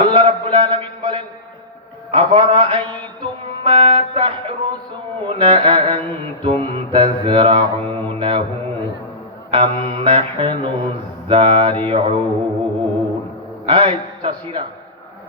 আল্লাহ রাব্বুল আলামিন বলেন, আফারাআইতুম মা তাহরুসুনা আনতুম তাজরাউনাহু আম নাহনুজ যারিউন। এই চাষীরা,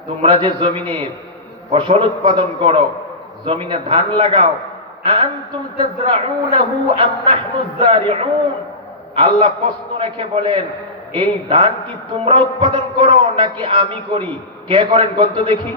তোমরা যে জমিনে ফসল উৎপাদন করো, জমিনে ধান লাগাও, আনতুম তাজরাউনাহু আম নাহনুজ যারিউন, আল্লাহ প্রশ্ন রেখে বলেন, এই ধান কি তোমরা উৎপাদন করো নাকি আমি করি? কে করেন বলতো দেখি?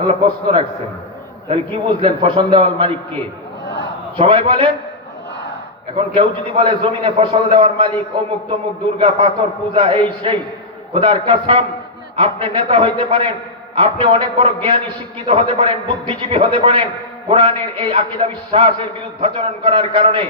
আল্লাহ প্রশ্ন রাখছেন। তাহলে কি বুঝলেন? ফসল দেওয়ার মালিক কে? সবাই বলেন। এখন কেউ যদি বলে জমিনে ফসল দেওয়ার মালিক অমুক তমুক, দুর্গা, পাথর পূজা, এই সেই, খোদার কসম, আপনি নেতা হইতে পারেন, আপনি অনেক বড় জ্ঞানী শিক্ষিত হতে পারেন, বুদ্ধিজীবী হতে পারেন, কোরআনের এই আকীদা বিশ্বাসের বিরুদ্ধাচরণ করার কারণে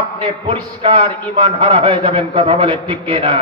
আপনি পরিষ্কার ঈমান হারা হয়ে যাবেন। কথা বলে ঠিক কিনা?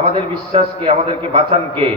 আমাদের বিশ্বাস কে? আমাদেরকে বাঁচান কে?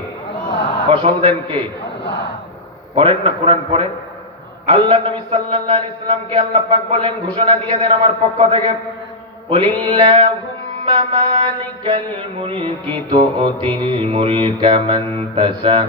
ফসল দেন কে? পড়েন না কোরআন পড়েন। আল্লাহ নবী সাল্লাল্লাহু আলাইহি ওয়াসাল্লামকে আল্লাহ পাক বলেন, ঘোষণা দিয়ে দেন আমার পক্ষ থেকে, কুলিল্লাহুম্মা মালিকাল মুলকি তুতিল মুলকা মান তাশা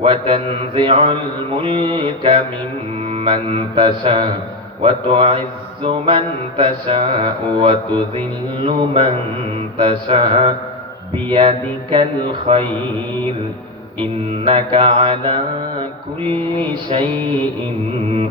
ওয়া তানজিউল মুলকা মিম্মান তাশা ওয়া তুইজ্জু মান তাশা ওয়া তুযিল্লু মান তাশা বিয়াদিকাল খায়র ইন্নাকা আলা কুল্লি শাইইন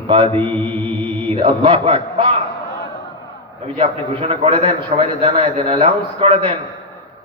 কাদির। আল্লাহু আকবার। নবী জি, আপনি ঘোষণা করে দেন, সবাইকে জানায় দেন, অ্যানাউন্স করে দেন,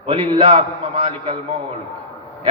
ওয়ালিল্লাহুম্মা মালিকাল মুলক,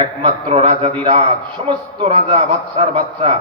একমাত্র রাজাদিরাজ, সমস্ত রাজা বাদশার বাদশা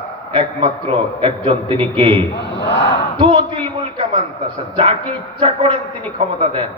একমাত্র একজন, তিনি কে? আল্লাহ। তুতিল মুলকা মান তাশা, যাকে ইচ্ছা করেন তিনি ক্ষমতা দেন,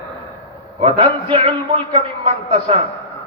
ওয়া তানজিউল মুলকা মিম্মান তাশা,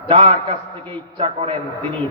যার কাছ থেকে ইচ্ছা করেন তিনি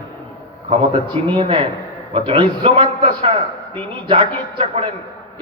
ক্ষমতা ছিনিয়ে নেন, ওয়া তুইজ্জু মান তাশা, তিনি যাকে ইচ্ছা করেন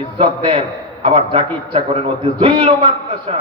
ইজ্জত দেন, আবার যাকে ইচ্ছা করেন ওয়া তুযিল্লু মান তাশা,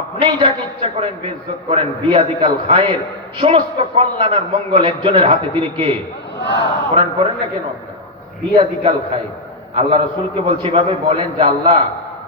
আপনি যাকে ইচ্ছা করেন বেইজ্জত করেন। বিয়াদিকাল খায়র, সমস্ত কল্যাণ আর মঙ্গল একজনের হাতে, তিনি কে? আল্লাহ। কোরআন পড়েন না কেন আপনারা? বিয়াদিকাল খায়র, আল্লাহ রাসূলকে বলছে এভাবে বলেন যে আল্লাহ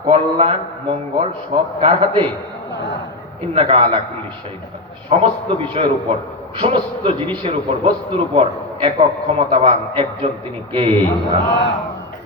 কল্যাণ মঙ্গল সব কার হাতে? আল্লাহ। ইন্নাকা আলা কুল্লি শাইইন কাদির, সমস্ত বিষয়ের উপর, সমস্ত জিনিসের উপর, বস্তুর উপর একক ক্ষমতাবান একজন, তিনি কে? আল্লাহ।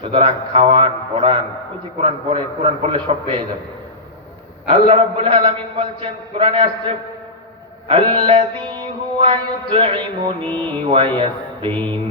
সুতরাং খাওয়ান, পড়ান, ওই যে কোরআন পড়েন, কোরআন পড়লে সব পেয়ে যাবে। আল্লাহ রাব্বুল আলামিন বলছেন, কোরআনে আসছে, আল্লাযী হুয়া ইউতঈমুনি ওয়া ইয়াসকিন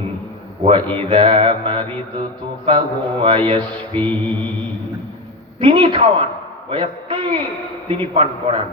ওয়া ইযা মারিদতু ফাহুয়া ইয়াশফিন, তিনি খাওয়ান, ওয়া ইয়াসকিন, তিনি পান করান,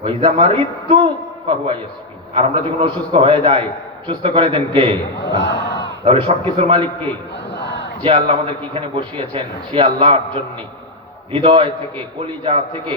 ওয়া ইযা মারিদতু ফাহুয়া ইয়াশফিন, আর আমরা যখন অসুস্থ হয়ে যাই সুস্থ করে দেন কে? আল্লাহ। তাহলে সবকিছুর মালিক কে? আল্লাহ। যে আল্লাহ আমাদেরকে এখানে বসিয়েছেন, সে আল্লাহর জন্য হৃদয় থেকে, কলিজা থেকে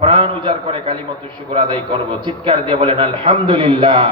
প্রাণ উজাড় করে কালিমাতুশ শুকর আদায় করব। চিৎকার দিয়ে বলেন আলহামদুলিল্লাহ।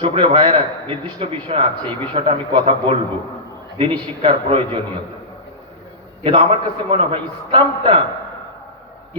সুপ্রিয় ভাইয়েরা, নির্দিষ্ট বিষয় আছে, এই বিষয়টা আমি কথা বলবো, দ্বীনি শিক্ষার প্রয়োজনীয়তা। কিন্তু আমার কাছে মনে হয়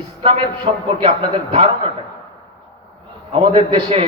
ইসলামের সম্পর্কে আপনাদের ধারণাটা, আমাদের দেশে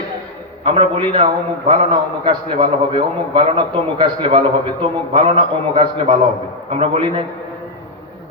আমরা বলি না অমুক ভালো না, অমুক আসলে ভালো হবে, অমুক ভালো না, তমুক আসলে ভালো হবে, তমুক ভালো না, অমুক আসলে ভালো হবে, আমরা বলি না?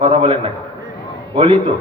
কথা বলেন না? বলি তো।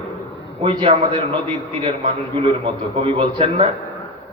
ওই যে আমাদের নদীর তীরের মানুষগুলোর মতো কবি বলছেন না,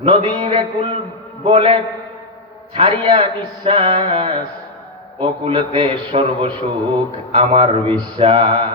নদীর কুল বলে ছাড়িয়া নিঃশ্বাস, ও কুলেতে সর্বসুখ আমার বিশ্বাস।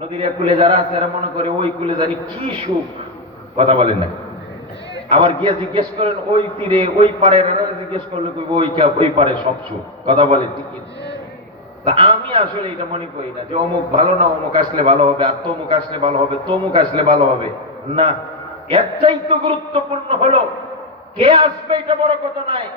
নদীর কুলে যারা আছে এরা মনে করে ওই কুলে জানি কি সুখ। কথা বলেন না? আবার গিয়ে জিজ্ঞেস করেন ওই তীরে, ওই পারে, জিজ্ঞেস করলে ওই পারে সব সুখ। কথা বলে ঠিক? তা আমি আসলে এটা মনে করি না যে অমুক ভালো না, অমুক আসলে ভালো হবে, আর তমুক আসলে ভালো হবে, তমুক আসলে ভালো হবে না। এর চাইতে গুরুত্বপূর্ণ হলো কে আসবে, এটা বড় কথা নয়,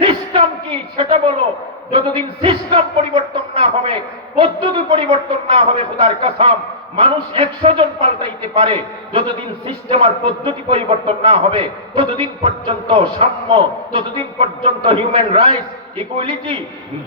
সিস্টেম কি সেটা বলো। যতদিন সিস্টেম পরিবর্তন না হবে, পদ্ধতি পরিবর্তন না হবে, খোদার কসম মানুষ 100 জন পাল্টাইতে পারে, যতদিন সিস্টেম আর পদ্ধতি পরিবর্তন না হবে ততদিন পর্যন্ত সাম্য, ততদিন পর্যন্ত হিউম্যান রাইটস, ইকুয়ালিটি,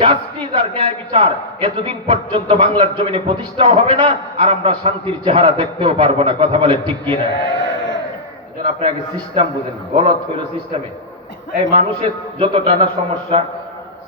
জাস্টিস আর ন্যায় বিচার এতদিন পর্যন্ত বাংলার জমিনে প্রতিষ্ঠাও হবে না, আর আমরা শান্তির চেহারা দেখতেও পারবো না। কথা বলে ঠিক কি না? এজন্য আপনি আগে সিস্টেম বুঝেন, গলত হইল সিস্টেমে। এই মানুষের যতটা না সমস্যা,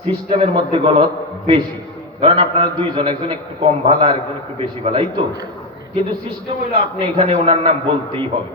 সিস্টেমের মধ্যে গলত বেশি। ধরেন আপনারা দুইজন, একজন একটু কম ভালো আর একজন একটু বেশি ভালো, এই তো। কিন্তু সিস্টেম হইলো আপনি এখানে ওনার নাম বলতেই হবে।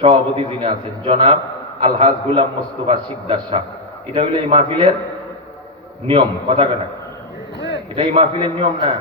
সভাপতি যিনি আছেন জনাব আলহাজ গোলাম মোস্তফা শিকদার সাহেব। এটা হইলো এই মাহফিলের নিয়ম, কথা কেনা, এটা এই মাহফিলের নিয়ম না।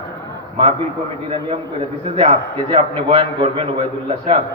মাহফিল কমিটিরা নিয়ম করে দিচ্ছে যে আজকে যে আপনি বয়ান করবেন ওবায়দুল্লাহ সাহেব,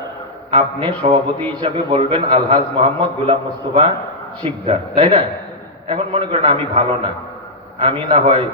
আপনি সভাপতি হিসাবে বলবেন আলহাজ মোহাম্মদ গোলাম মোস্তফা শিকদার, তাই না? এখন মনে করেন আমি ভালো না, আমি না হয়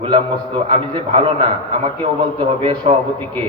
গোলাম মোস্তফা, আমি যে ভালো না, আমাকেও বলতে হবে সভাপতি কে?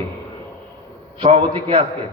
সভাপতি কে আজকে?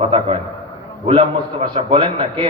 কথা কয় না। গোলাম মোস্তফা সাহেব বলেন না কে?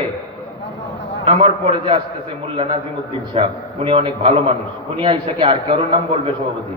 আমার পরে যে আসতেছে মোল্লা নাজিমউদ্দিন সাহেব, উনি অনেক ভালো মানুষ, উনি আইসাকে আর কারোর নাম বলবে সভাপতি?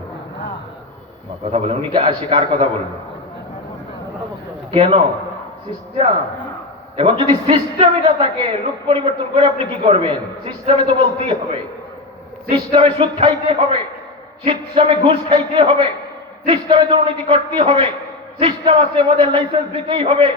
কথা বলেন, উনি আসে কার কথা বলবে? কেন? সিস্টেম। এখন যদি সিস্টেম এটা থাকে, লোক পরিবর্তন করে আপনি কি করবেন? সিস্টেমে তো বলতেই হবে, সিস্টেমে সুদ খাইতে হবে, সিস্টেমে ঘুষ খাইতে হবে, সিস্টেমে দুর্নীতি করতেই হবে, সিস্টেম আছে আমাদের লাইসেন্স দিতেই হবে,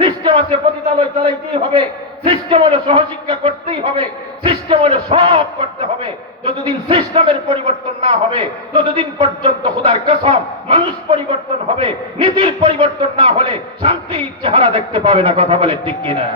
সিস্টেম আছে পতিতালয় চালাইতেই হবে, সিস্টেম হলে সহশিক্ষা করতেই হবে, সিস্টেম হলে সব করতে হবে। যতদিন সিস্টেমের পরিবর্তন না হবে ততদিন পর্যন্ত খোদার কসম মানুষ পরিবর্তন হবে, নীতির পরিবর্তন না হলে শান্তির চেহারা দেখতে পাবে না। কথা বলে ঠিক কিনা?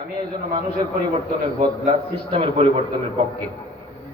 আমি এই জন্য মানুষের পরিবর্তনের বদলা সিস্টেমের পরিবর্তনের পক্ষে।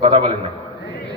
কথা বলেন না?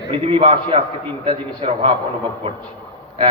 পৃথিবীবাসী আজকে তিনটা জিনিসের অভাব অনুভব করছে।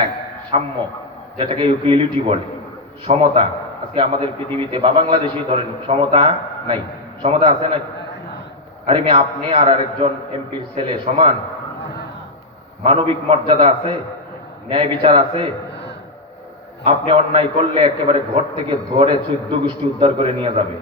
এক, সাম্য, যেটাকে ইকুয়ালিটি বলে, সমতা। আজকে আমাদের পৃথিবীতে বা বাংলাদেশেই ধরেন সমতা নাই। সমতা আছে না? আরে মেয়ে, আপনি আর আরেকজন এমপির ছেলে সমান? মানবিক মর্যাদা আছে? ন্যায় বিচার আছে? আপনি অন্যায় করলে একেবারে ঘর থেকে ধরে 14 গোষ্ঠী উদ্ধার করে নিয়ে যাবে।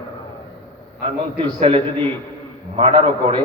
আর মন্ত্রীর ছেলে যদি মার্ডারও করে,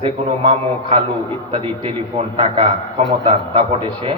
যে কোনো মামু খালু ইত্যাদি টেলিফোন টাকা ক্ষমতার দাপটে সে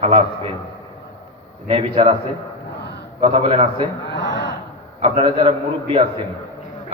খালাস পেয়ে। ন্যায় বিচার আছে? কথা বলেন আছে? আপনারা যারা মুরব্বী আছেন,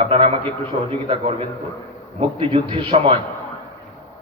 আপনারা আমাকে একটু সহযোগিতা করবেন তো। মুক্তিযুদ্ধের সময়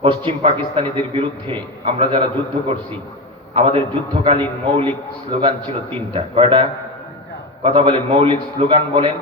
পশ্চিম পাকিস্তানিদের বিরুদ্ধে আমরা যারা যুদ্ধ করছি, আমাদের যুদ্ধকালীন মৌলিক স্লোগান ছিল তিনটা। কয়টা? কথা বলেন। মৌলিক স্লোগান বলেন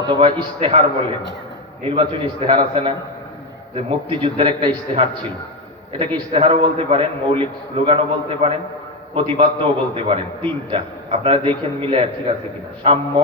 অথবা ইশতেহার বলেন। নির্বাচনী ইশতেহার আছে না, যে মুক্তিযুদ্ধের একটা ইশতেহার ছিল, এটাকে ইশতেহারও বলতে পারেন, মৌলিক স্লোগানও বলতে পারেন, প্রতিবাদ্যও বলতে পারেন। তিনটা আপনারা দেখেন মিলে ঠিক আছে কিনা। সাম্য,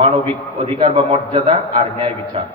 মানবিক অধিকার বা মর্যাদা, আর ন্যায় বিচার।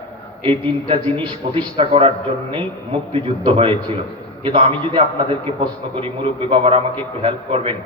এই তিনটা জিনিস প্রতিষ্ঠা করার জন্যই মুক্তিযুদ্ধ হয়েছিল। কিন্তু আমি যদি আপনাদেরকে প্রশ্ন করি, মুরব্বী বাবার আমাকে একটু হেল্প করবেন,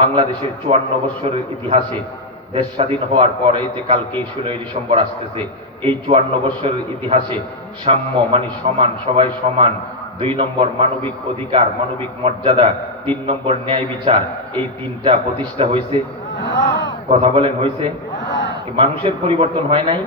বাংলাদেশের 54 বছরের ইতিহাসে, দেশ স্বাধীন হওয়ার পর, এই যে কালকে 16 ডিসেম্বর আসতেছে, এই 54 বছরের ইতিহাসে সাম্য মানে সমান, সবাই সমান, 2 নম্বর মানবিক অধিকার, মানবিক মর্যাদা, 3 নম্বর ন্যায় বিচার, এই তিনটা প্রতিষ্ঠা হয়েছে? কথা বলেন হয়েছে? মানুষের পরিবর্তন হয় নাই?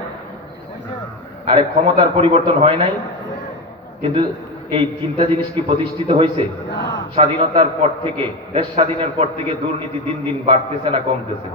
আরে ক্ষমতার পরিবর্তন হয় নাই? কিন্তু এই তিনটা জিনিস কি প্রতিষ্ঠিত হয়েছে? স্বাধীনতার পর থেকে, দেশ স্বাধীনের পর থেকে দুর্নীতি দিন দিন বাড়তেছে না কমতেছে?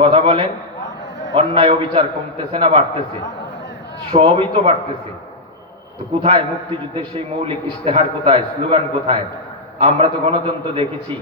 কথা বলেন। অন্যায় অবিচার কমতেছে না বাড়তেছে? সবই তো বাড়তেছে। তো কোথায় মুক্তিযুদ্ধের সেই মৌলিক ইশতেহার? কোথায় স্লোগান? কোথায়? আমরা তো গণতন্ত্র দেখেছি,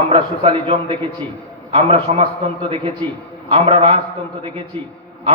আমরা সোশ্যালিজম দেখেছি, আমরা সমাজতন্ত্র দেখেছি, আমরা রাজতন্ত্র দেখেছি,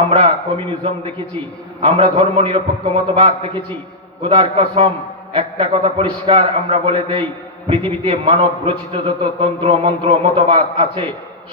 আমরা কমিউনিজম দেখেছি, আমরা ধর্মনিরপেক্ষ মতবাদ দেখেছি। খোদার কসম, একটা কথা পরিষ্কার আমরা বলে দেই, পৃথিবীতে মানব রচিত যত তন্ত্র মন্ত্র মতবাদ আছে,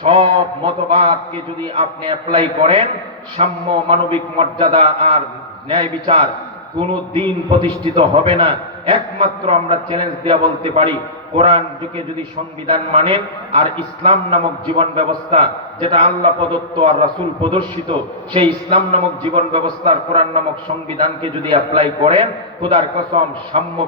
সব মতবাদকে যদি আপনি অ্যাপ্লাই করেন, সাম্য, মানবিক মর্যাদা আর ন্যায় বিচার, কোনো দিন প্রতিষ্ঠিত হবে না। একমাত্র আমরা চ্যালেঞ্জ দেওয়া বলতে পারি, কোরআন যুগে যদি সংবিধান মানেন আর ইসলাম নামক জীবন ব্যবস্থা, যেটা আল্লাহ প্রদত্ত আর রাসূল প্রদর্শিত, সেই ইসলাম নামক জীবন ব্যবস্থার কোরআন নামক সংবিধানকে যদি অ্যাপ্লাই করেন, খোদার কসম সাম্য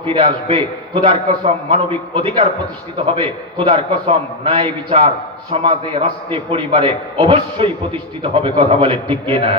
ফিরে আসবে, খোদার কসম মানবিক অধিকার প্রতিষ্ঠিত হবে, খোদার কসম ন্যায় বিচার সমাজে, রাষ্ট্রে, পরিবারে অবশ্যই প্রতিষ্ঠিত হবে। কথা বলে ঠিক কিনা?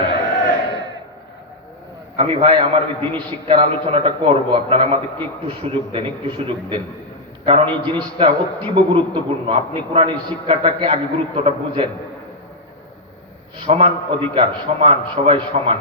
আমি ভাই আমার ওই দিনী শিক্ষার আলোচনাটা করব, আপনারা আমাদেরকে একটু সুযোগ দেন, একটু সুযোগ দেন, কারণ এই জিনিসটা অতীব গুরুত্বপূর্ণ। আপনি কোরআনের শিক্ষাটাকে আগে গুরুত্বটা বুঝেন। সমান অধিকার, সমান, সবাই সমান,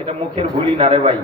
এটা মুখের ভুলি না রে ভাই,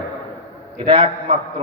এটা একমাত্র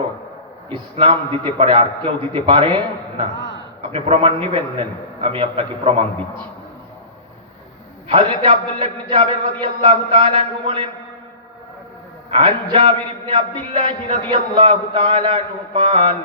ইসলাম দিতে পারে, আর কেউ দিতে পারে না। আপনি প্রমাণ নিবেন? নেন, আমি আপনাকে প্রমাণ দিচ্ছি। হযরত আব্দুল্লাহ ইবনে জাবের রাদিয়াল্লাহু তাআলা আনহু বলেন, عن جابر بن عبد الله رضي الله تعالى عنه قال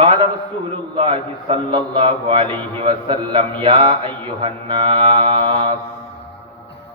قال رسول الله صلى الله عليه وسلم يا أيها الناس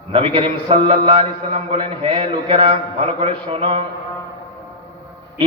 নবী করিম সাল্লাল্লাহু আলাইহি সাল্লাম বলেন, হে লোকেরা ভালো করে শোনো,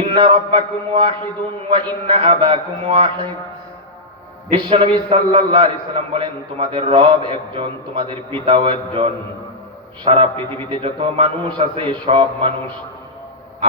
ইন্না রাব্বাকুম ওয়াহিদুন ওয়া ইন্না আবাকুম ওয়াহিদ। বিশ্বনবী সাল্লাল্লাহু আলাইহি সাল্লাম বলেন, তোমাদের রব একজন, তোমাদের পিতাও একজন। সারা পৃথিবীতে যত মানুষ আছে সব মানুষ,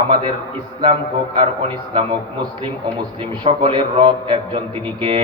আমাদের ইসলাম হোক আর অনিসলাম হোক, মুসলিম ও মুসলিম সকলের রব একজন, তিনি কে?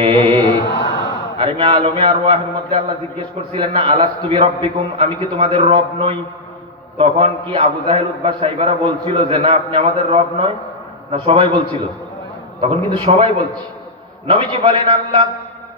আর ইমা আলমে আর ওয়াহের মধ্যে আল্লাহ জিজ্ঞেস করছিলেন না, আলাস্তু বিরাব্বিকুম, আমি কি তোমাদের রব নই? তখন কি আবু জাহেল উতবা সাইবারা বলছিল যে না আপনি আমাদের রব নয়? না সবাই বলছিল? তখন কিন্তু সবাই বলছে। নবীজি বলেন, আল্লাহ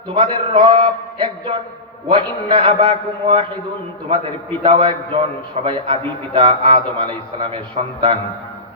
তোমাদের রব একজন, ওয়া ইন্না আবাকুম ওয়াহিদুন, তোমাদের পিতাও একজন, সবাই আদি পিতা আদম আলাইহিস সালামের সন্তান।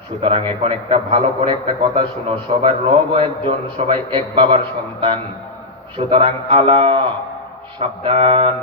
সুতরাং এখন একটা ভালো করে একটা কথা শুনো, সবার রবও একজন, সবাই এক বাবার সন্তান। সুতরাং আলা, সাবধান,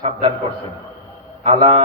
সাবধান করছেন, আলা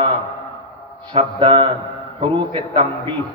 সাবধান। হুরুফে তামবিহ,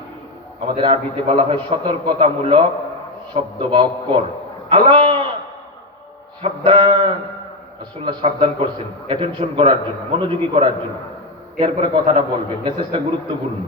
আমাদের আরবিতে বলা হয় সতর্কতামূলক শব্দ বা অক্ষর। আলা, সাবধান। রাসূলুল্লাহ সাবধান করছেন অ্যাটেনশন করার জন্য, মনোযোগী করার জন্য। এরপরে কথাটা বলবেন, মেসেজটা গুরুত্বপূর্ণ,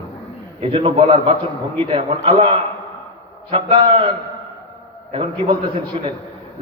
এজন্য বলার বাচন ভঙ্গিটা এমন, আলা সাবধান। এখন কি বলতেছেন শুনেন,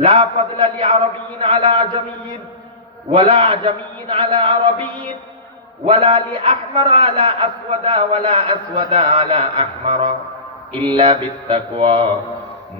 লা ফাদলা লি আরাবিয়্যিন আলা আজামিয়্যিন ওয়ালা আজামিয়্যিন আলা আরাবিয়্যিন ওয়ালা লি আহমার আলা আসওয়াদা ওয়ালা আসওয়াদা আলা আহমারা ইল্লা বিত্তাকওয়া।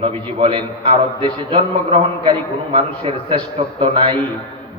নবীজি বলেন, আরব দেশে জন্মগ্রহণকারী কোনো মানুষের শ্রেষ্ঠত্ব নাই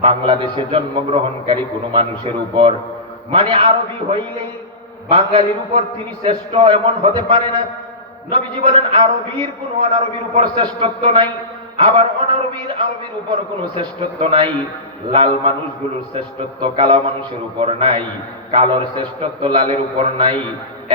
বাংলাদেশে জন্মগ্রহণকারী কোনো মানুষের উপর। মানে আরবি হইলেই বাঙালির উপর তিনি শ্রেষ্ঠ এমন হতে পারে না। নবীজি বলেন, আরবির কোন অনারবির উপর শ্রেষ্ঠত্ব নাই, আবার অনারবির আরবির উপর কোন শ্রেষ্ঠত্ব নাই। লাল মানুষগুলোর শ্রেষ্ঠত্ব কালো মানুষের উপর নাই, কালোর শ্রেষ্ঠত্ব লালের উপর নাই।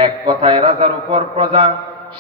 এক কথায় রাজার উপর প্রজা,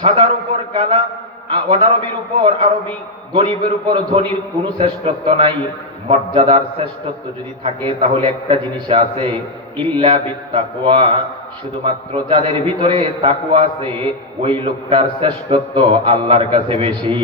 সাদার উপর কালা, অনারবির উপর আরবি, গরিবের উপর ধনীর কোন শ্রেষ্ঠত্ব নাই। মর্যাদার শ্রেষ্ঠত্ব যদি থাকে তাহলে একটা জিনিস আছে, ইল্লা বিত্তাকওয়া, শুধুমাত্র যাদের ভিতরে তাকওয়া আছে ওই লোকটার শ্রেষ্ঠত্ব আল্লাহর কাছে বেশি।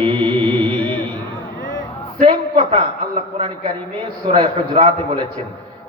সেম কথা আল্লাহ কোরআন কারীমে সূরা হুজরাতে বলেছেন,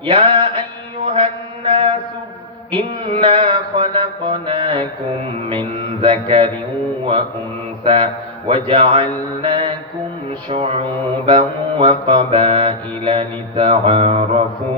ইয়া আইয়ুহান নাসু ইন্না খলাকনাকুম মিন যাকারিন ওয়া উনসা ওয়া জাআলনাকুম শুউবান ওয়া ক্বাবাইলা লিতাআরাফু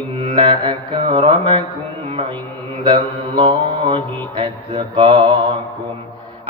ইন্না আকরামাকুম ইনদাল্লাহি আতকাকুম।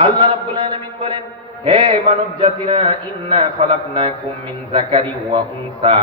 আল্লাহ রাব্বুল আলামিন বলেন, হে মানব জাতিরা, ইন্না খলাকনাকুম মিন যাকারি ওয়া উনসা,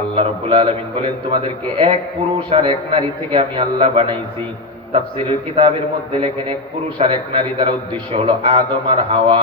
আল্লাহ রাব্বুল আলামিন বলেন তোমাদেরকে এক পুরুষ আর এক নারী থেকে আমি আল্লাহ বানাইছি। তাফসীরের কিতাবের মধ্যে লেখেন এক পুরুষ আর এক নারী দ্বারা উদ্দেশ্য হলো আদম আর হাওয়া,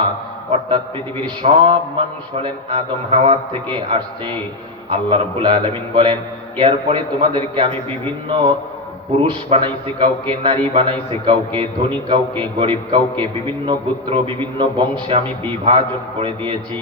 অর্থাৎ পৃথিবীর সব মানুষ হলেন আদম হাওয়া থেকে আসছে। আল্লাহ রাব্বুল আলামিন বলেন, এরপরে তোমাদেরকে আমি বিভিন্ন পুরুষ বানাইছে কাউকে, নারী বানাইছে কাউকে, ধনী কাউকে, গরিব কাউকে, বিভিন্ন গোত্র বিভিন্ন বংশে আমি বিভাজন করে দিয়েছি।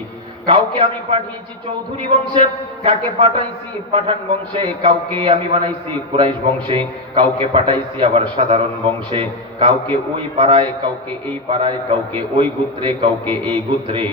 কাউকে আমি পাঠিয়েছি চৌধুরী বংশে, কাকে পাঠাইছি পাঠান বংশে, কাউকে আমি বানাইছি কুরাইশ বংশে, কাউকে পাঠাইছি আবার সাধারণ বংশে, কাউকে ওই পাড়ায়, কাউকে এই পাড়ায়, কাউকে ওই গোত্রে, কাউকে এই গোত্রে।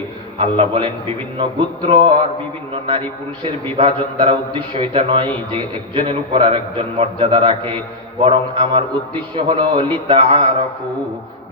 আল্লাহ বলেন বিভিন্ন গোত্র আর বিভিন্ন নারী পুরুষের বিভাজন দ্বারা উদ্দেশ্য এটা নয় যে একজনের উপর আরেকজন মর্যাদা রাখে, বরং আমার উদ্দেশ্য হলো লিতাআরাফু,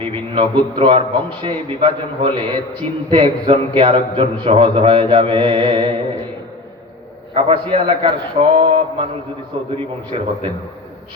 বিভিন্ন গোত্র আর বংশে বিভাজন হলে চিনতে একজনকে আরেকজন সহজ হয়ে যাবে। কাপাসিয়া এলাকার সব মানুষ যদি চৌধুরী বংশের হতেন,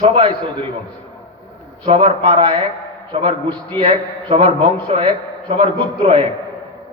সবাই চৌধুরী বংশ, সবার পাড়া এক, সবার গোষ্ঠী এক, সবার বংশ এক, সবার গোত্র এক।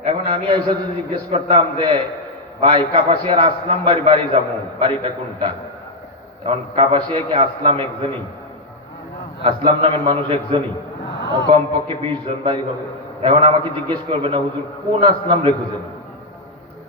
এখন আমি এসে যদি জিজ্ঞেস করতাম যে ভাই কাপাসিয়ার আসলাম বাড়ি যাবো, বাড়িটা কোনটা? এখন কাপাসিয়া কি আসলাম একজনই? আসলাম নামের মানুষ একজনই, কমপক্ষে 20 জন বাড়ি হবে। এখন আমাকে জিজ্ঞেস করবে না হুজুর কোন আসলাম রেখেছেন?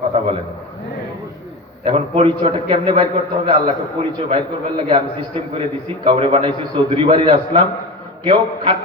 কথা বলেন। এখন পরিচয়টা কেমনে বাইর করতে হবে? আল্লাহকে পরিচয় বাইর করবার লাগে আমি সিস্টেম করে দিছি। কাউরে বানাইছি চৌধুরী বাড়ির আসলাম, কেউ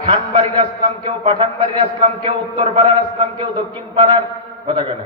খান বাড়ির আসলাম, কেউ পাঠান বাড়ির আসলাম, কেউ উত্তর পাড়ার আসলাম, কেউ দক্ষিণ পাড়ার, কথা কেন,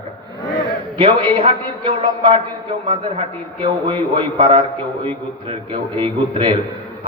কেউ এই হাটির, কেউ লম্বা হাটির, কেউ মাঝের হাটির, কেউ ওই পাড়ার, কেউ ওই গোত্রের, কেউ এই গোত্রের।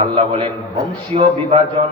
আল্লাহ বলেন বংশীয় বিভাজন,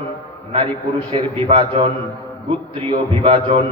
নারী পুরুষের বিভাজন, গোত্রীয় বিভাজন,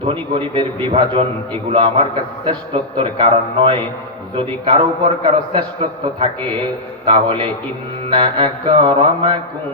ধনী গরিবের বিভাজন, এগুলো আমার কাছে শ্রেষ্ঠত্বের কারণ নয়। যদি কারো উপর কারো শ্রেষ্ঠত্ব থাকে তাহলে ইন্না আকরামাকুম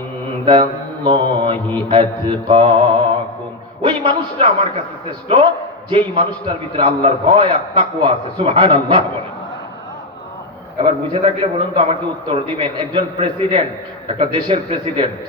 ইনদাল্লাহি আতকাকুম, ওই মানুষটা আমার কাছে শ্রেষ্ঠ যেই মানুষটার ভিতরে আল্লাহর ভয় আর তাকওয়া আছে। সুবহানাল্লাহ বলেন। এবার বুঝে থাকলে বলুন তো, আমাকে উত্তর দিবেন, একজন প্রেসিডেন্ট, একটা দেশের প্রেসিডেন্ট,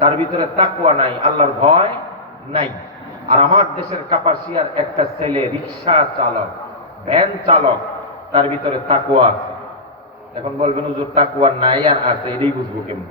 তার ভিতরে তাকওয়া নাই, আল্লাহর ভয় নাই, আর আমার দেশের কাপাসিয়ার একটা ছেলে রিক্সা চালক, ভ্যান চালক, তার ভিতরে তাকওয়া আছে। এখন বলবেন হুজুর তাকওয়া নাই আর আছে, এটাই বুঝবো কেমন?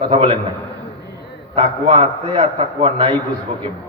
কথা বলেন না, তাকওয়া আছে আর তাকওয়া নাই বুঝবো কেমন?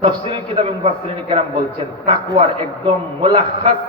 তাফসীরের কিতাবে মুফাসসিরিন কেরাম বলছেন তাকওয়ার একদম মুলাখাস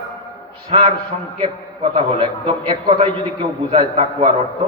সার সংক্ষেপ কথা হলো, একদম এক কথায় যদি কেউ বুঝায় তাকওয়ার অর্থ,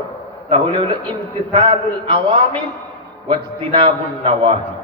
তাহলে হলো ইমতিসালুল আওয়ামির ওয়াজতিনাবুন নাওয়াহি।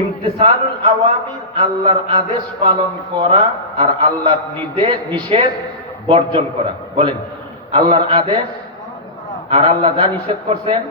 ইমতিসালুল আওয়ামির আল্লাহর আদেশ পালন করা আর আল্লাহর নিষেধ বর্জন করা। বলেন, আল্লাহর আদেশ আর আল্লাহ যা নিষেধ করছেন,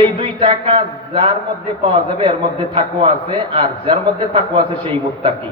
এই দুইটা কাজ যার মধ্যে পাওয়া যাবে এর মধ্যে তাকওয়া আছে, আর যার মধ্যে তাকওয়া আছে সেই মুত্তাকি।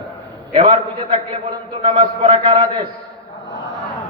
এবার বুঝে থাকলে বলেন তো, নামাজ পড়া কার আদেশ?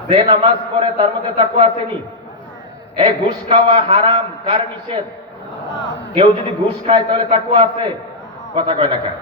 যে নামাজ পড়ে তার মধ্যে তাকওয়া আছে নি? এই ঘুষ খাওয়া হারাম কার নিষেধ? কেউ যদি ঘুষ খায় তাহলে তাকওয়া আছে? কথা কয় না কেন?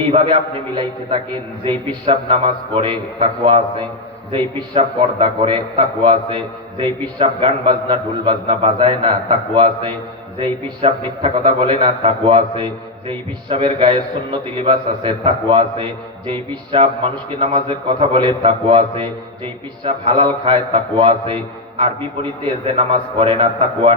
এইভাবে আপনি মিলাইতে থাকেন, যেই পিশাব নামাজ পড়ে তাকওয়া আছে, যেই পিশাব পর্দা করে তাকওয়া আছে, যেই পিশাব গান বাজনা ঢোল বাজনা বাজায় না তাকওয়া আছে, যেই পিশাব মিথ্যা কথা বলে না তাকওয়া আছে, যেই পিশাবের গায়ে সুন্নতি লিবাস আছে তাকওয়া আছে, যেই পিশাব মানুষকে নামাজের কথা বলে তাকওয়া আছে, যেই পিশাব হালাল খায় তাকওয়া আছে। আর বিপরীতে যে নামাজ পড়ে না তাকওয়া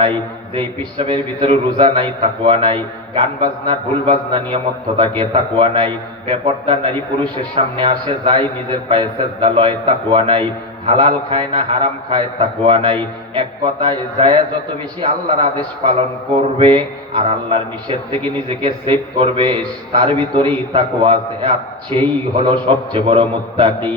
নাই, যেই পিশাবের ভিতরে রোজা নাই তাকওয়া নাই, গান বাজনা ঢোল বাজনা নিয়মত থাকে তাকওয়া নাই, বেপরদা নারী পুরুষের সামনে আসে যায় নিজের পায়ে সেজদা লয় তাকওয়া নাই, হালাল খায় না হারাম খায় তাকওয়া নাই। এক কথায় যায় যত বেশি আল্লাহর আদেশ পালন করবে আর আল্লাহর নিষেধ থেকে নিজেকে সেভ করবে, তার ভিতরেই তাকওয়া আছে, আর সেই হলো সবচেয়ে বড় মুত্তাকি।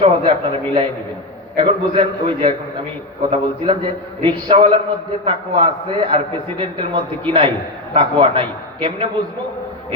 সহজে আপনারা মিলাই নেবেন। এখন বুঝেন, ওই যে এখন আমি কথা বলছিলাম যে রিক্সাওয়ালার মধ্যে তাকওয়া আছে আর প্রেসিডেন্টের মধ্যে কি নাই? তাকওয়া নাই। কেমনে বুঝবো?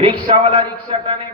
রিক্সাওয়ালা রিক্সা টানে,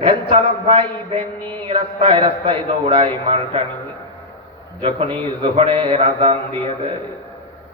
ভ্যান চালক ভাই ভ্যান নিয়ে রাস্তায় রাস্তায় দৌড়ায় মাল টানে, যখনই জোহরের আযান দিয়ে দেয়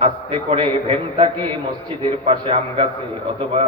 আস্তে করে ভ্যানটাকে মসজিদের পাশে আম গাছে অথবা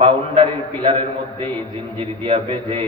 বাউন্ডারির পিলারের মধ্যে জিঞ্জির দিয়া বেঁধে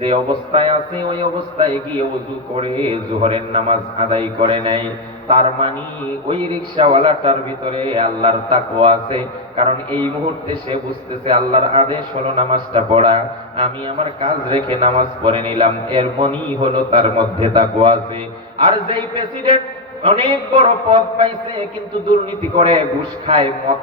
যে অবস্থায় আছে ওই অবস্থায় গিয়ে ওযু করে জোহরের নামাজ আদায় করে নেয়। তার মানে ওই রিকশাওয়ালাটার ভিতরে আল্লাহর তাকওয়া আছে, কারণ এই মুহূর্তে সে বুঝতেছে আল্লাহর আদেশ হলো নামাজটা পড়া, আমি আমার কাজ রেখে নামাজ পড়ে নিলাম, এর মনই হলো তার মধ্যে তাকওয়া আছে। আর যেই প্রেসিডেন্ট অনেক বড় পদ পাইছে কিন্তু দুর্নীতি করে, ঘুষ খায়, মদ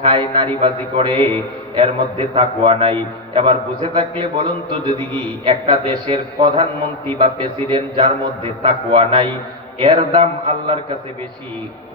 খায়, নারীবাজি করে, এর মধ্যে তাকওয়া নাই। এবার বুঝে থাকলে বলুন তো, যদি একটা দেশের প্রধানমন্ত্রী বা প্রেসিডেন্ট যার মধ্যে তাকওয়া নাই, এর দাম আল্লাহর কাছে বেশি,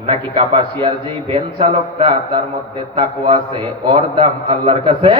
নাকি কাপাসিয়ার যেই ভ্যান চালকটা তার মধ্যে তাকওয়া আছে ওর দাম আল্লাহর কাছে?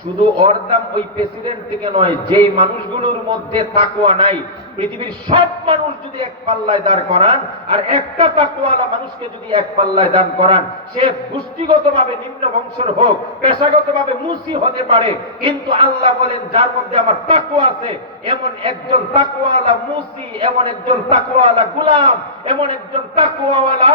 শুধু ওর দাম ওই প্রেসিডেন্ট থেকে নয়, যেই মানুষগুলোর মধ্যে তাকওয়া নাই, পৃথিবীর সব মানুষ যদি এক পাল্লায় দাঁড় করান আর একটা তাকওয়ালা মানুষকে যদি এক পাল্লায় দান করান, সে গোষ্ঠীগতভাবে নিম্ন বংশের হোক, পেশাগতভাবে মুসি হতে পারে, কিন্তু আল্লাহ বলেন যার মধ্যে আমার তাকওয়া আছে, এমন একজন তাকওয়ালা মুসি, এমন একজন তাকওয়ালা গোলাম, এমন একজন তাকওয়ালা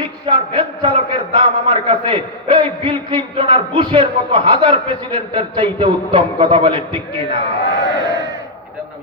রিকশার ভ্যান চালকের দাম আমার কাছে এই বিল ক্লিনটন আর বুশের মতো হাজার প্রেসিডেন্টের চাইতে উত্তম। কথা বলে ঠিক কিনা?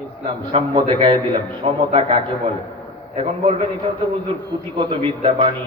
ইসলাম সাম্য দেখাই দিলাম। সমতা কাকে বলে? এখন বলবেন এটা তো হুজুর পুঁথিগত বিদ্যা, বাণী,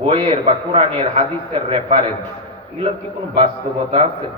বইয়ের বা কোরআনের হাদিসের রেফারেন্স, এগুলোর কি কোনো বাস্তবতা আছে?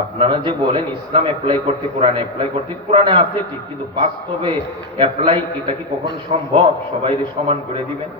আপনারা যে বলেন ইসলাম অ্যাপ্লাই করতে কোরআনে অ্যাপ্লাই করতে, কোরআনে আছে ঠিক, কিন্তু বাস্তবে অ্যাপ্লাই এটা কি কখন সম্ভব? সবাই সমান করে দিবেন?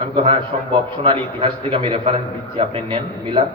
আমি তো হ্যাঁ সম্ভব, সোনালী ইতিহাস থেকে আমি রেফারেন্স দিচ্ছি, আপনি নেন মিলাদ।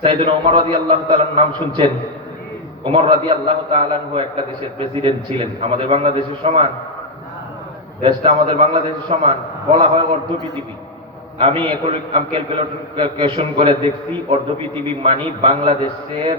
সাইয়েদনা ওমর রাদিয়াল্লাহু তাআলার নাম শুনছেন? ওমর রাদিয়াল্লাহু তাআলা আনহু একটা দেশের প্রেসিডেন্ট ছিলেন, আমাদের বাংলাদেশের সমান, দেশটা আমাদের বাংলাদেশের সমান, বলা হয় অর্ধ পৃথিবী। আমি ক্যালকুলেশন করে দেখছি, অর্ধ পৃথিবী মানে বাংলাদেশের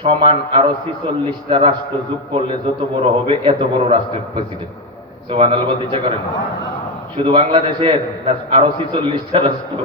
সমান আরো 46টা রাষ্ট্র যোগ করলে যত বড় হবে এত বড় রাষ্ট্রের প্রেসিডেন্ট। সুবহানাল্লাহ বলতে ইচ্ছা করেন? শুধু বাংলাদেশের আরো 46টা রাষ্ট্র,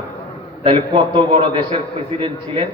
তাহলে কত বড় দেশের প্রেসিডেন্ট ছিলেন?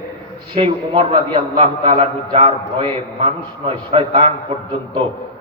সেই উমর রাদিয়াল্লাহু তাআলা যার ভয়ে মানুষ নয় শয়তান পর্যন্ত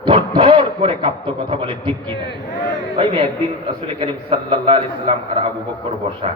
থরথর করে কাঁপতো। কথা বলে ঠিক কিনা? ভাই একদিন রাসূল করিম সাল্লাল্লাহু আলাইহি সাল্লাম আর আবু বকর বসা,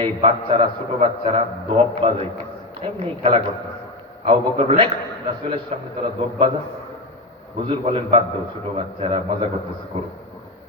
এই বাচ্চারা ছোট বাচ্চারা দোপ বাজাইছে, এমনি খেলা করতেছে। আবু বকর বলেন, রাসূলের সামনে তোরা দোপ বাজাস? হুজুর বলেন, বাদ দাও, ছোট বাচ্চারা মজা করতেছে, করো।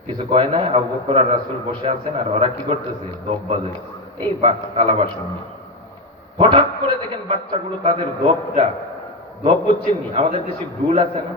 কিছু কয় না। আবু বকর আর রাসূল বসে আছেন, আর ওরা কি করতেছে? দোপ বাজাইছে, এই থালা বাসন নিয়ে। হঠাৎ করে দেখেন বাচ্চাগুলো তাদের দোপ বুঝছেন নি? আমাদের দেশে ঢুল আছে না,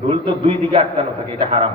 ঢুল তো দুই দিকে আটকানো থাকে, এটা হারাম।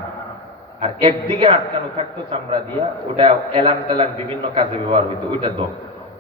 আর একদিকে আটকানো থাকতো চামড়া দিয়া, ওটা এলান টেলান বিভিন্ন কাজে ব্যবহার হইতো, ওইটা দোপ।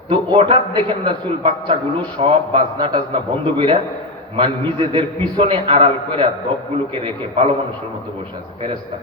তো ওটা দেখেন রাসূল বাচ্চাগুলো সব বাজনা টাজনা বন্ধ কইরা, মানে নিজেদের পিছনে আড়াল করে দোপগুলোকে রেখে ভালো মানুষের মতো বসে আছে। ফেরেশতা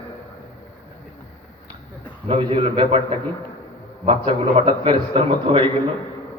নবীজি বললেন, ব্যাপারটা কি? বাচ্চাগুলো হঠাৎ ফেরেশতার মতো হয়ে গেল,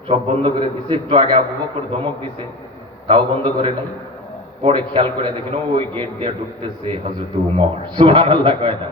সব বন্ধ করে দিছে। একটু আগে আবু বকর ধমক দিছে, তাও বন্ধ করে নাই। পরে খেয়াল করে দেখেন ওই গেট দিয়ে ঢুকতেছে হযরত উমর। সুবহানাল্লাহ কয় না?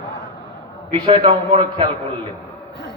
বিষয়টা উমরও খেয়াল করলেন,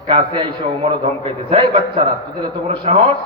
কাছে এসে উমরও ধমকাইতেছে, এই বাচ্চারা, তোদের এত বড় সাহস!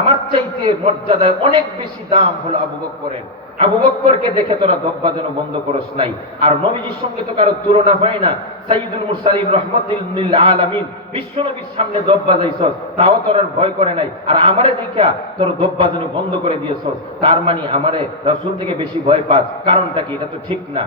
আমার চাইতে মর্যাদায় অনেক বেশি দাম হলো আবু বকরের। আবু বকরকে দেখে তোরা দোপ বাজানো বন্ধ করস নাই। আর নবীজির সঙ্গে তো কারো তুলনা হয় না। সাইয়্যিদুল মুরসালিন রাহমাতুল লিল আলামিন বিশ্ব নবীর সামনে দোপ বাজাইছস, তাও তোর আর ভয় করে নাই। আর আমারে দেখা তোর দোপ বাজানো বন্ধ করে দিয়েছস, তার মানে আমারে রাসূল থেকে বেশি ভয় পাস, কারণটা কি? এটা তো ঠিক না।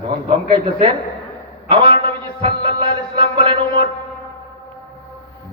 যখন ধমকাইতেছেন, আমার নবীজি সাল্লাল্লাহু আলাইহি সাল্লাম বলেন, ওমর,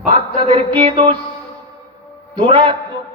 বাচ্চাদের কি দোষ?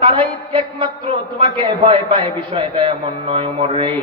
তারাই একমাত্র তোমাকে ভয় পায়, বিষয়টা এমন নয় ওমর রে।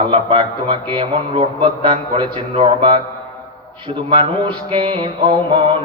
আল্লাহ পাক তোমাকে এমন রহমত দান করেছেন, রহমত শুধু মানুষকে ওমর,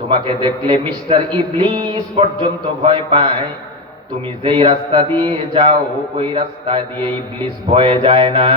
তোমাকে দেখলে মিস্টার ইবলিস পর্যন্ত ভয় পায়। তুমি যেই রাস্তা দিয়ে যাও ওই রাস্তা দিয়ে ইবলিস ভয়ে যায় না।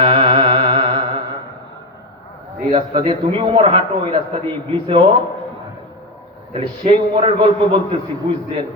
যেই রাস্তা দিয়ে তুমি ওমর হাঁটো ওই রাস্তা দিয়ে ইবলিসও। তাহলে সেই উমরের গল্প বলতেছি, বুঝলেন?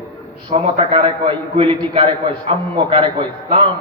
সমতা কারে কয়, ইকুয়ালিটি কারে কয়, সাম্য কারে কয়, ইসলাম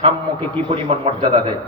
সাম্যকে কি পরিমাণ মর্যাদা দেয়।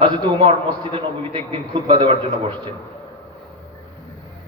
হযরত উমর মসজিদে নববীতে একদিন খুতবা দেওয়ার জন্য বসছেন,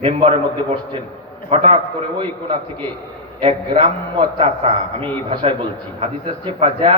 মেম্বারের মধ্যে বসছেন। হঠাৎ করে ওই কোণা থেকে এক গ্রাম্য চাচা, আমি এই ভাষায় বলছি, হাদিস আসছে ফাজা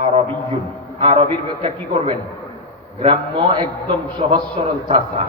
আরবিয়ুন, আরবির ব্যাখ্যা কি করবেন? গ্রাম্য একদম সহজ সরল চাচা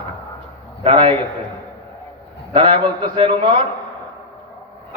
দাঁড়ায় গেছেন, দাঁড়ায় বলতেছেন, উমর,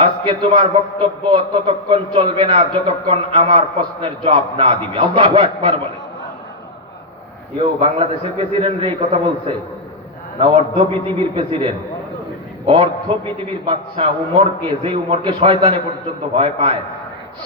আজকে তোমার বক্তব্য ততক্ষণ চলবে না যতক্ষণ আমার প্রশ্নের জবাব না দিবে। আল্লাহু আকবার বলে। কেউ বাংলাদেশের প্রেসিডেন্ট এই কথা বলছে না অর্ধ পৃথিবীর প্রেসিডেন্ট? অর্ধ পৃথিবীর বাদশা উমরকে, যে উমরকে শয়তানে পর্যন্ত ভয় পায়,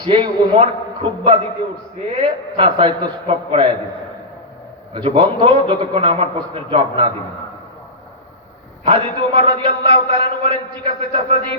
সেই উমর খুতবা দিতে উঠছে, চাচাই তো স্টপ করাইয়া দিচ্ছে, বলছে বন্ধ যতক্ষণ আমার প্রশ্নের জবাব না দিবে। হযরত উমর রাদিয়াল্লাহু তাআলা আনহু বলেন, ঠিক আছে চাচাজি,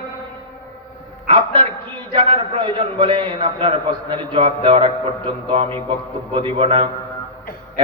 আপনার কি জানার প্রয়োজন বলেন, আপনার প্রশ্নের জবাব দেওয়ার আগ পর্যন্ত আমি বক্তব্য দিব না।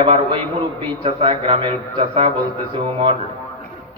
এবার ওই মুরব্বী চাচা, গ্রামের চাচা বলতেছে, উমর,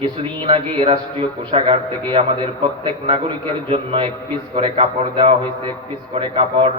কিছুদিন আগে রাষ্ট্রীয় কোষাগার থেকে আমাদের প্রত্যেক নাগরিকের জন্য এক পিস করে কাপড় দেওয়া হয়েছে, এক পিস করে কাপড়।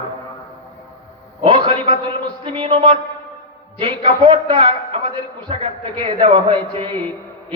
ও খলিফাতুল মুসলিমিন উমর, যেই কাপড়টা আমাদের কোষাগার থেকে দেওয়া হয়েছে,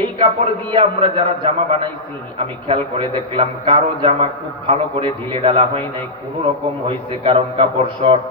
এই কাপড় দিয়ে আমরা যারা জামা বানাইছি, আমি খেয়াল করে দেখলাম কারো জামা খুব ভালো করে ঢিলে ডালা হয় নাই, কোন রকম হয়েছে, কারণ কাপড় শর্ট,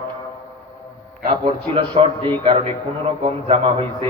কাপড় ছিল শর্ট, যেই কারণে কোন রকম জামা হয়েছে।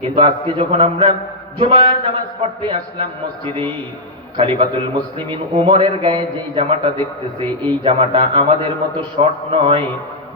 কিন্তু আজকে যখন আমরা জুমার নামাজ পড়তে আসলাম মসজিদে, খলিফাতুল মুসলিমিন উমরের গায়ে যেই জামাটা দেখতেছে, এই জামাটা আমাদের মতো শর্ট নয়,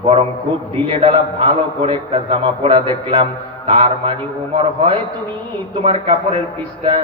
বরং খুব ঢিলে ডালা ভালো করে একটা জামা পরা দেখলাম। তার মানে উমর, হয় তুমি তোমার কাপড়ের পিসটা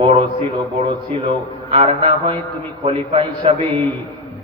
বড় ছিল, আর না হয় তুমি খলিফা হিসাবে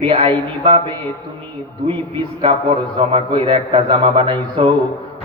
বেআইনি ভাবে তুমি 2 পিস কাপড় জমা কইরা একটা জামা বানাইছো।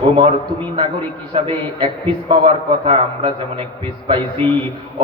উমর, তুমি নাগরিক হিসাবে 1 পিস পাওয়ার কথা, আমরা যেমন 1 পিস পাইছি,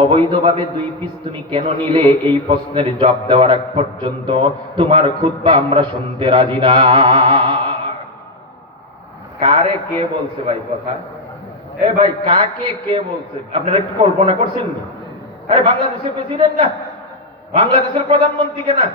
অবৈধভাবে 2 পিস তুমি কেন নিলে? এই প্রশ্নের জবাব দেওয়ার আগ পর্যন্ত তোমার খুতবা আমরা শুনতে রাজি না। কারে কে বলছে ভাই কথা? এ ভাই, কাকে কে বলছে? আপনারা একটু কল্পনা করছেন না? আরে বাংলাদেশের প্রেসিডেন্ট না, বাংলাদেশের প্রধানমন্ত্রীকে না,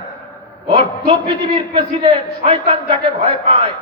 অর্ধ পৃথিবীর প্রেসিডেন্ট, শয়তান যাকে ভয় পায়,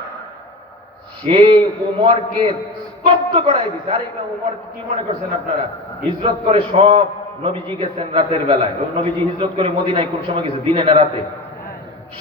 সেই উমরকে স্তব্ধ করাই দিচ্ছে। আরে উমর কি মনে করছেন আপনারা? হিজরত করে সব নবীজি গেছেন রাতের বেলায়। নবীজি হিজরত করে মদিনায় কোন সময় গেছে? দিনে না রাতে?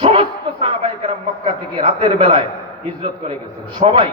সমস্ত সাহাবায়ে কেরাম মক্কা থেকে রাতের বেলায় হিজরত করে গেছেন, সবাই।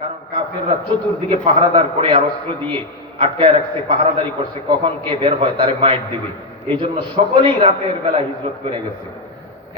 কারণ কাফেররা চতুর্দিকে পাহারাদার করে আর অস্ত্র দিয়ে আটকায় রাখছে, পাহারাদারি করছে, কখন কে বের হয় তারে মাইট দিবে। এই জন্য সকলেই রাতের বেলা হিজরত করে গেছে।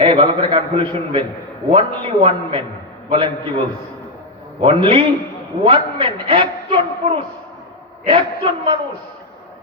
এই ভালো করে কান খুলে শুনবেন, অনলি ওয়ান ম্যান। বলেন কি বলছি? অনলি ওয়ান ম্যান, একজন পুরুষ, একজন মানুষ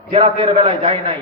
যে রাতের বেলায় যায় নাই,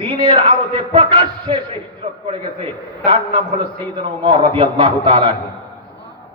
দিনের আলোতে প্রকাশ্যে সে হিজরত করে গেছে, তার নাম হলো সাইয়েদনা ওমর রাদিয়াল্লাহু তাআলা আনহু।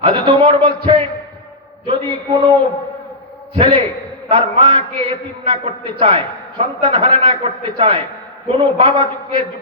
হযরত ওমর বলছেন, যদি কোনো ছেলে তার মাকে এতিম না করতে চায়, সন্তান হারা না করতে চায়, কোন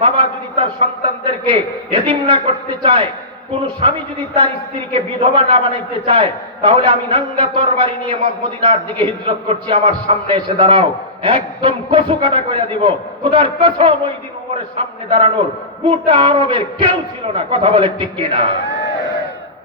বাবা যদি তার সন্তানদেরকে এতিম না করতে চায়, কোন স্বামী যদি তার স্ত্রীকে বিধবা না বানাইতে চায়, তাহলে আমি নাঙ্গা তরবারি নিয়ে মদিনার দিকে হিজরত করছি, আমার সামনে এসে দাঁড়াও, একদম কচু কাটা করে দিব। খোদার কসম, ওই দিন ওমরের সামনে দাঁড়ানোর গোটা আরবের কেউ ছিল না। কথা বলে ঠিক কিনা?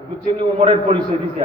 বুঝছেন, ওমরের পরিচয় দিছি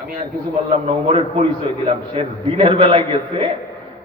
আমি আর কিছু বললাম না, ওমরের পরিচয় দিলাম। সে দিনের বেলায় গেছে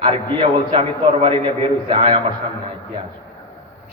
আর গিয়ে বলছে, আমি তরবারি নিয়ে বের হইছে, আয় আমার সামনে, আয় কি আসবে।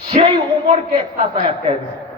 সেই ওমরকে এক চাচায় আটকায় দিচ্ছে।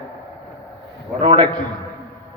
ঘটনাটা কি?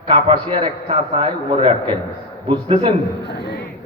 কাপাসিয়ার এক চাচায় উমরের আটকায় দিচ্ছে। বুঝতেছেন?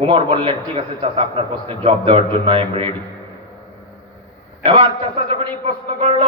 উমর বললেন, ঠিক আছে চাচা, আপনার প্রশ্নের জবাব দেওয়ার জন্য আই এম রেডি। এবার চাচা যখন এই প্রশ্ন করল,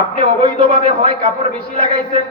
আপনি অবৈধভাবে হয় কাপড় বেশি লাগাইছেন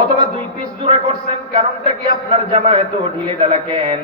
অথবা 2 পিস জোড়া করছেন, কারণটা কি? আপনার জামা এত ঢিলে ঢালা কেন?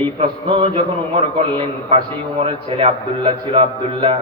এই প্রশ্ন যখন উমর করলেন, পাশেই উমরের ছেলে আব্দুল্লাহ ছিল। আব্দুল্লাহ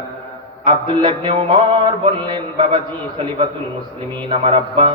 ইবনে উমর বললেন, বাবাজি খলিফাতুল মুসলিমিন, আমার আব্বা,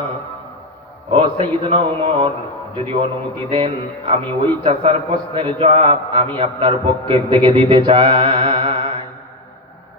ও সাইয়েদনা উমর, যদি অনুমতি দেন আমি ওই চাচার প্রশ্নের জবাব আমি আপনার পক্ষে থেকে দিতে চাই।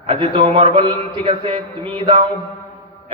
হযরত উমর বললেন, ঠিক আছে তুমি দাও।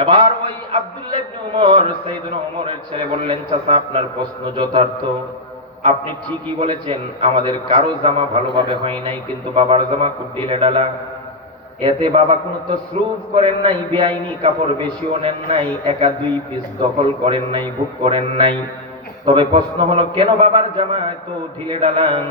এবার ওই আব্দুল্লাহ ইবনে উমর, সাইয়েদনা উমরের ছেলে, বললেন, চাচা আপনার প্রশ্ন যথার্থ, আপনি ঠিকই বলেছেন, আমাদের কারো জামা ভালোভাবে হয় নাই, কিন্তু বাবার জামা খুব ঢিলে ঢালা। এতে বাবা কোনো তসরুফ করেন নাই, বেআইনি কাপড় বেশিও নেন নাই, একা 2 পিস দখল করেন নাই, বুক করেন নাই। তবে প্রশ্ন হলো, কেন বাবার জামা এত ঢিলে ঢালান?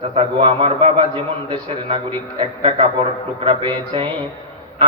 চাচা গো, আমার বাবা যেমন দেশের নাগরিক, একটা কাপড় টুকরা পেয়েছে,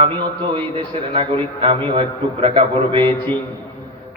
আমিও তো এই দেশের নাগরিক, আমিও এক টুকরা কাপড় পেয়েছি।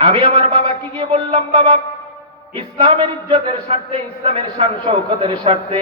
আমি আমার বাবাকে গিয়ে বললাম, বাবা, ইসলামের ইজ্জতের স্বার্থে, ইসলামের শান শৌকতের স্বার্থে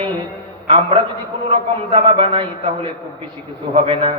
আমরা যদি কোন রকম জামা বানাই তাহলে খুব বেশি কিছু হবে না,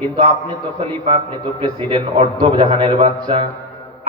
কিন্তু আপনি তো খলিফা, আপনি তো প্রেসিডেন্ট, অর্ধ জাহানের বাদশা,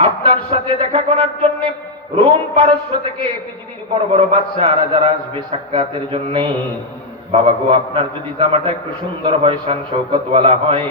আপনার সাথে দেখা করার জন্য রোম পারস্য থেকে পৃথিবীর বড় বড় বাদশারা যারা আসবে সাক্ষাতের জন্য, বাবা গো, আপনার যদি জামাটা একটু সুন্দর হয়, শান শৌকতওয়ালা হয়,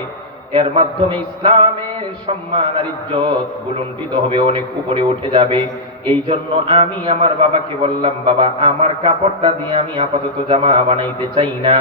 এর মাধ্যমে ইসলামের সম্মান আর ইজ্জত বুলন্দিত হবে, অনেক উপরে উঠে যাবে। এই জন্য আমি আমার বাবাকে বললাম, বাবা, আমার কাপড়টা দিয়ে আমি আপাতত জামা বানাইতে চাই না,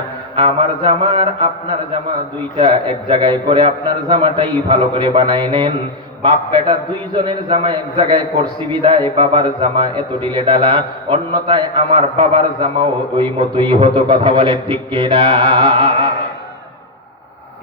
আমার জামার আপনার জামা দুইটা এক জায়গায় করে আপনার জামাটাই ভালো করে বানায় নেন। বাপ বেটা দুইজনের জামা এক জায়গায় করছি বিদায় বাবার জামা এত ঢিলে ঢালা, অন্যথায় আমার বাবার জামাও ওই মতোই হতো। কথা বলেন ঠিক কিনা?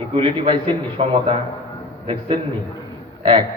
ইকুয়ালিটি পাইছেন নি? সমতা দেখছেন নি? 1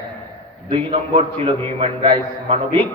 2 নম্বর ছিল হিউম্যান রাইটস, মানবিক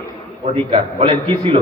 অধিকার। বলেন কি ছিল?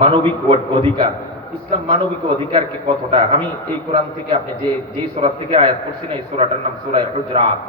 মানবিক অধিকার। ইসলাম মানবিক অধিকারকে কতটা, আমি এই কোরআন থেকে, আপনি যে সূরা থেকে আয়াত পড়ছেন, এই সূরাটার নাম সূরা হুজরাত।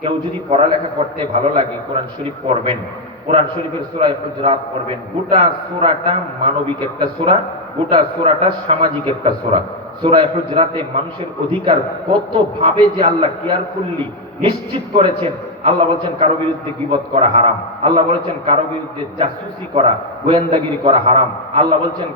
কেউ যদি পড়ালেখা করতে ভালো লাগে কোরআন শরীফ পড়বেন, কোরআন শরীফের সূরা হুজরাত পড়বেন। গোটা সূরাটা মানবিক একটা সূরা, গোটা সূরাটা সামাজিক একটা সূরা। সূরা হুজরাতে মানুষের অধিকার কত ভাবে যে আল্লাহ কেয়ারফুললি নিশ্চিত করেছেন। আল্লাহ বলেছেন কারো বিরুদ্ধে গীবত করা হারাম, আল্লাহ বলেছেন কারো বিরুদ্ধে জাসুসি করা, গোয়েন্দাগিরি করা হারাম, আল্লাহ বলেছেন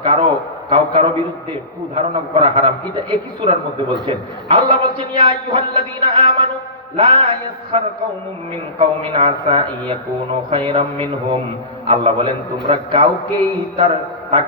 কারো বিরুদ্ধে কুধারণা করা হারাম। এটা একই সূরার মধ্যে বলছেন। আল্লাহ বলেছেন, ইয়া আইয়ুহাল্লাযীনা আমানু লা ইয়াসখার কওমুম মিন কওমিন আসা ইয়াকুনু খায়রাম মিনহুম। আল্লাহ বলেন, তোমরা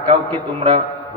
কাউকে তোমরা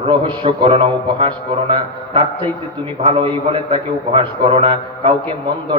রহস্য করো না, উপহাস করো না, তার চাইতে তুমি ভালো এই বলে তাকে উপহাস করো না, কাউকে মন্দ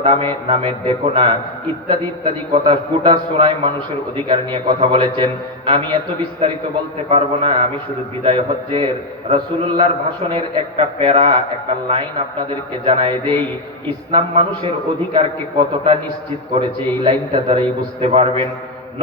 নামে দেখো না, ইত্যাদি ইত্যাদি কথা গোটা সূরায় মানুষের অধিকার নিয়ে কথা বলেছেন। আমি এত বিস্তারিত বলতে পারবো না, আমি শুধু বিদায় হজ্জের রাসূলুল্লাহর ভাষণের একটা প্যারা, একটা লাইন আপনাদেরকে জানাই দেই। ইসলাম মানুষের অধিকারকে কতটা নিশ্চিত করেছে এই লাইনটা দ্বারাই বুঝতে পারবেন।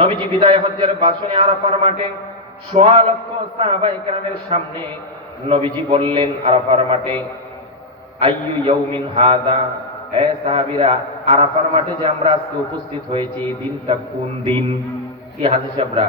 নবীজি বিদায় হজ্জের ভাষণে আরাফার মাঠে 1.5 লক্ষ সাহাবায়ে কেরামের সামনে নবীজি বললেন, আরাফার মাঠে, আইয়ু ইয়াউমিন হাদা, এ সাহাবীরা, আরাফার মাঠে যে আমরা আজকে উপস্থিত হয়েছি, এই দিনটা কোন দিন? কি হাজী সাহেবরা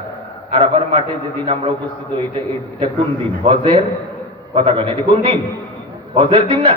আরাফার মাঠে যেদিন আমরা উপস্থিত হই, এটা কোন দিন? হজের কথা কয় না, এটা কোন দিন? হজের দিন না?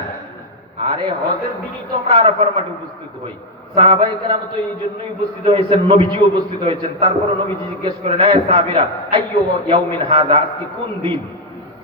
আরে হজের দিনই তো আমরা আরাফার মাঠে উপস্থিত হই। সাহাবায়ে কেরাম তো এই জন্যই উপস্থিত হয়েছেন, নবীজি উপস্থিত হয়েছেন। তারপরে নবীজি জিজ্ঞেস করেন, এই সাহাবীরা, আইয়ু ইয়াউমিন হাদা, আজকে কোন দিন?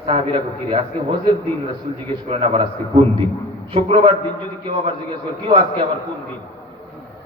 সাহাবীরা কো, কি রে আজকে হজের দিন? রাসূল জিজ্ঞেস করেন আবার আজকে কোন দিন? শুক্রবার দিন যদি কেউ আবার জিজ্ঞেস করে, কিও আজকে আবার কোন দিন?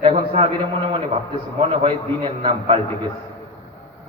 এখন সাহাবীরা মনে মনে ভাবতেছে, মনে হয় দিনের নাম পাল্টে গেছে,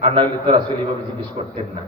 আর না হলে তো রাসূল এইভাবে জিজ্ঞেস করতেন না।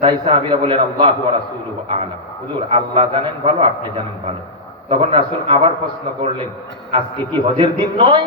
তাই সাহাবীরা বলেন, আল্লাহু ওয়া রাসূলুহু আ'লাম, হুজুর আল্লাহ জানেন ভালো, আপনি জানেন ভালো। তখন রাসূল আবার প্রশ্ন করলেন, আজকে কি হজের দিন নয়?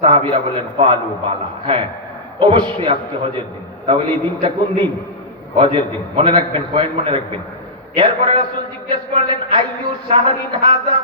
সাহাবীরা বললেন, ক্বালু বালা, হ্যাঁ অবশ্যই আজকে হজের দিন। তাহলে এই দিনটা কোন দিন? হজের দিন। মনে রাখবেন, পয়েন্ট মনে রাখবেন। এরপরে রাসূল জিজ্ঞেস করলেন, আইয়ু শাহরিন হাযা,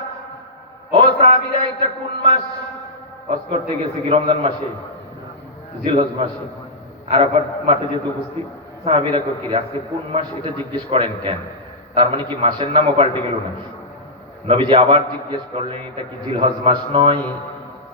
ও সাহাবীরা এটা কোন মাস? হজ করতে গেছে কি রমজান মাসে? জিলহজ মাসে। আরাফাত মাঠে যেতে উপস্থিত। সাহাবীরা কো, কি রে আজকে কোন মাস? এটা জিজ্ঞেস করেন কেন? তার মানে কি মাসের নামও পাল্টে গেল না? নবীজি আবার জিজ্ঞেস করলেন, এটা কি জিলহজ মাস নয়?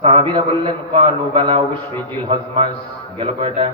সাহাবীরা বললেন, ক্বালু বালা, অবশ্যই জিলহজ মাস। গেল কয়টা?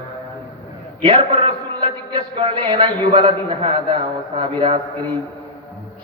এরপর রাসূলুল্লাহ জিজ্ঞেস করলেন, আইয়ু বালাদিন হাদা, ও সাহাবীরা আজকের এই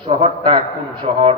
শহরটা কোন শহর?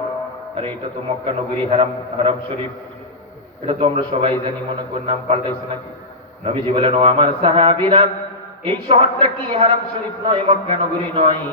আরে এটা তো মক্কা নগরী, হারাম শরীফ। এটা তো আমরা সবাই জানি, মনে করি নাম পাল্টাইছে নাকি? নবীজি বলেন, ও আমার সাহাবীরা, এই শহরটা কি হারাম শরীফ নয়, মক্কা নগরী নয়?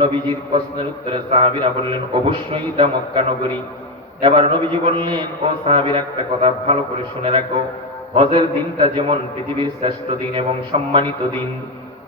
নবীজির প্রশ্নের উত্তরে সাহাবীরা বললেন, অবশ্যই এটা মক্কা নগরী। এবার নবীজি বললেন, ও সাহাবীরা একটা কথা ভালো করে শুনে রাখো, হজের দিনটা যেমন পৃথিবীর শ্রেষ্ঠ দিন এবং সম্মানিত দিন,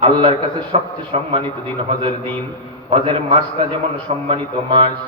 আল্লাহর কাছে সবচেয়ে সম্মানিত দিন হজের দিন। হজের মাসটা যেমন সম্মানিত মাস।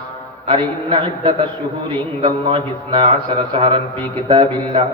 আর ইন্না ইদ্দাতাশ শুহুরি ইনদাল্লাহি 12 শাহরান ফি কিতাবিল্লাহ,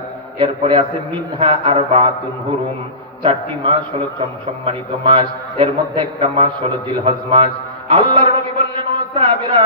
এরপরে আছে মিনহা আরবাতুন হুরুম, 4টি মাস হলো সম্মানিত মাস। এর মধ্যে একটা মাস হলো জিলহজ মাস। আল্লাহর নবী বললেন, ও সাহাবীরা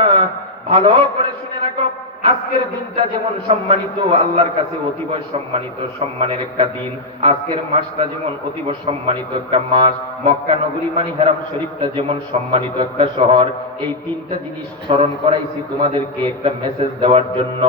ভালো করে শুনে রাখো, আজকের দিনটা যেমন সম্মানিত, আল্লাহর কাছে অতীব সম্মানিত, সম্মানের একটা দিন। আজকের মাসটা যেমন অতীব সম্মানিত একটা মাস। মক্কা নগরী মানে হারাম শরীফটা যেমন সম্মানিত একটা শহর। এই তিনটা জিনিস স্মরণ করাইছি তোমাদেরকে একটা মেসেজ দেওয়ার জন্য।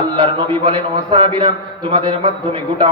আল্লাহর নবী বলেন, ও সাহাবীরা তোমাদের মাধ্যমে গোটা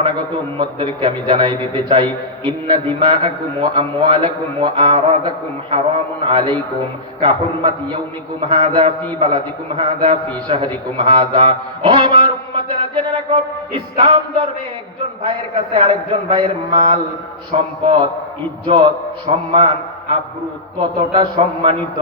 অনাগত উম্মতদেরকে আমি জানাই দিতে চাই, ইন্না দিমাআকুম ওয়া আমওয়ালাকুম ওয়া আরাদাকুম হারামুন আলাইকুম কা হুরমাতি ইয়াউমিকুম হাযা ফি বালাদিকুম হাযা ফি শাহরিকুম হাযা। ও আমার উম্মতেরা জেনে রাখো, ইসলাম ধর্মে একজন ভাইয়ের কাছে আরেকজন ভাইয়ের মাল, সম্পদ, ইজ্জত, সম্মান, আব্রু কতটা সম্মানিত,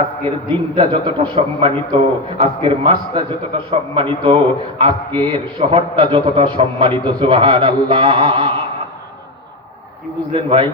আজকের দিনটা যতটা সম্মানিত, আজকের মাসটা যতটা সম্মানিত, আজকের শহরটা যতটা সম্মানিত। সুবহানাল্লাহ। কি বুঝলেন ভাই?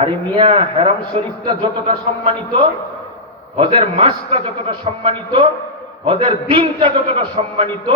আরে মিয়া, হারাম শরীফটা যতটা সম্মানিত, হজের মাসটা যতটা সম্মানিত, হজের দিনটা যতটা সম্মানিত,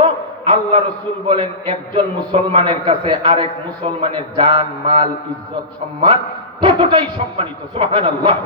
আল্লাহ রাসূল বলেন একজন মুসলমানের কাছে আরেক মুসলমানের জান, মাল, ইজ্জত, সম্মান ততটাই সম্মানিত। সুবহানাল্লাহ।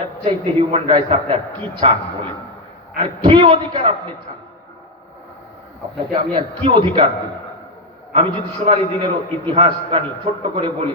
এর চাইতে হিউম্যান রাইটস আপনি আর কি চান বলেন? আর কি অধিকার আপনি চান? আপনাকে আমি আর কি অধিকার দেব? আমি যদি সোনালী দিনের ইতিহাস টানি, ছোট্ট করে বলি,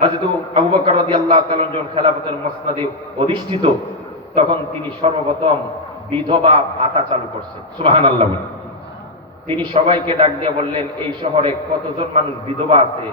হযরত আবু বকর রাদিয়াল্লাহু তাআলা যখন খেলাফতের মসনদে অধিষ্ঠিত, তখন তিনি সর্বপ্রথম বিধবা ভাতা চালু করছেন। সুবহানাল্লাহ। তিনি সবাইকে ডাক দিয়ে বললেন, এই শহরে কতজন মানুষ বিধবা আছে,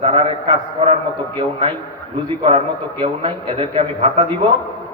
যারা কাজ করার মতো কেউ নাই, রুজি করার মতো কেউ নাই, এদেরকে আমি ভাতা দিব।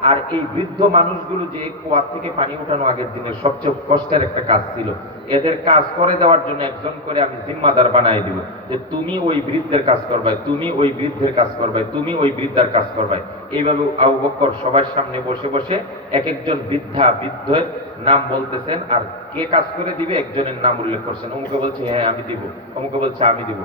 আর এই বৃদ্ধ মানুষগুলো যে কুয়া থেকে পানি উঠানো আগের দিনের সবচেয়ে কষ্টের একটা কাজ ছিল, এদের কাজ করে দেওয়ার জন্য একজন করে আমি জিম্মাদার বানাই দিব, যে তুমি ওই বৃদ্ধের কাজ করবে, তুমি ওই বৃদ্ধের কাজ করবে, তুমি ওই বৃদ্ধার কাজ করবে। এইভাবে আবু বকর সবার সামনে বসে বসে এক একজন বৃদ্ধের নাম বলতেছেন, আর কে কাজ করে দিবে একজনের নাম উল্লেখ করছেন। অমুকে বলছে হ্যাঁ আমি দিব, অমুকে বলছে আমি দিব।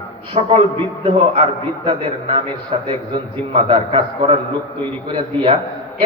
সকল বৃদ্ধ আর বৃদ্ধাদের নামের সাথে একজন জিম্মাদার কাজ করার লোক তৈরি করে দিয়া,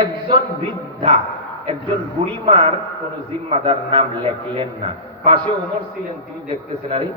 একজন বৃদ্ধা, একজন বুড়িমার কোন জিম্মাদার নাম লেখলেন না। পাশে ওমর ছিলেন, তিনি দেখতেছেন আরে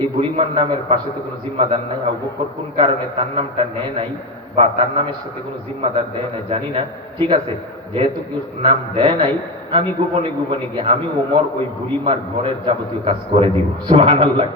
এই বুড়িমার নামের পাশে তো কোনো জিম্মাদার নাই। আবু বকর কোন কারণে তার নামটা নেয় নাই বা তার নামের সাথে কোনো জিম্মাদার দেয় নাই জানি না, ঠিক আছে, যেহেতু কেউ নাম দেয় নাই, আমি গোপনে গোপনে গিয়ে আমি ওমর ওই বুড়িমার ঘরের যাবতীয় কাজ করে দিব। সুবহানাল্লাহ।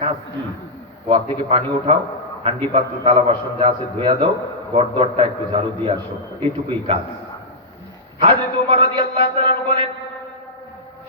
কাজ কি? কুয়া থেকে পানি উঠাও, হান্ডি পাত্র তালা বাসন যা আছে ধুয়া দাও, ঘর দরটা একটু ঝাড়ু দিয়ে আসো, এইটুকুই কাজ। হযরত ওমর রাদিয়াল্লাহু তাআলা বলেন,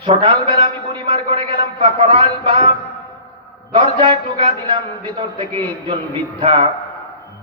সকালবেলা আমি বুড়িমার ঘরে গেলাম, ফাকরাল বাব, দরজায় টোকা দিলাম, ভিতর থেকে একজন বৃদ্ধা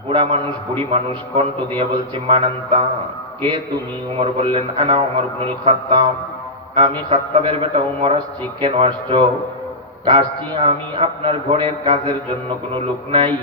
বুড়ি মানুষ কণ্ঠ দিয়ে বলছে, মানান্তা, কে তুমি? উমর বললেন, আনা উমর ইবনুল খাত্তাব, আমি খাত্তাবের বেটা উমর আসছি। কেন আসছো? আসছি আমি আপনার ঘরের কাজের জন্য, কোনো লোক নাই,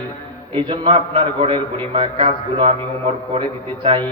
এই জন্য আপনার ঘরের বুড়িমা কাজগুলো আমি উমর করে দিতে চাই।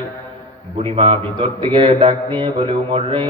বুড়িমা ভিতর থেকে ডাক দিয়ে বলে, উমর রে,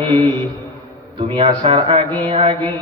তুমি আসার আগে আগে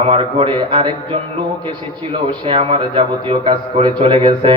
আমার ঘরে আরেকজন লোক এসেছিল, সে আমার যাবতীয় কাজ করে চলে গেছে।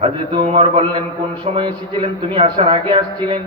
হযরত উমর বললেন, কোন সময় এসেছিলেন? তুমি আসার আগে আসছিলেন।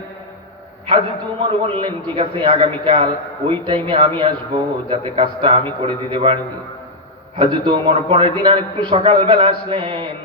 হযরত উমর বললেন, ঠিক আছে, আগামীকাল ওই টাইমে আমি আসব, যাতে কাজটা আমি করে দিতে পারি। হযরত উমর পরের দিন আর একটু সকালবেলা আসলেন,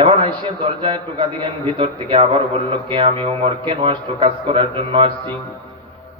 এবার এসে দরজায় টোকা দিলেন, ভিতর থেকে আবার বলল, কে? আমি উমর। কেন আসছো? কাজ করার জন্য আসছি।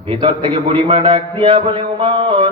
ভিতর থেকে বুড়িমা ডাক দিয়া বলে, উমর,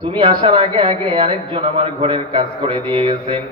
তুমি আসার আগে আগে আরেকজন আমার ঘরের কাজ করে দিয়ে গেছেন।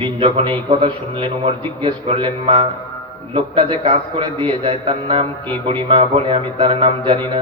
দিন যখন এই কথা শুনলেন, উমর জিজ্ঞেস করলেন, মা, লোকটা যে কাজ করে দিয়ে যায় তার নাম কি? বুড়িমা বলে, আমি তার নাম জানি না।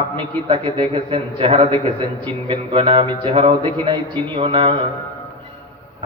আপনি কি তাকে দেখেছেন? চেহারা দেখেছেন, চিনবেন? না, আমি চেহারাও দেখি নাই, চিনিও না।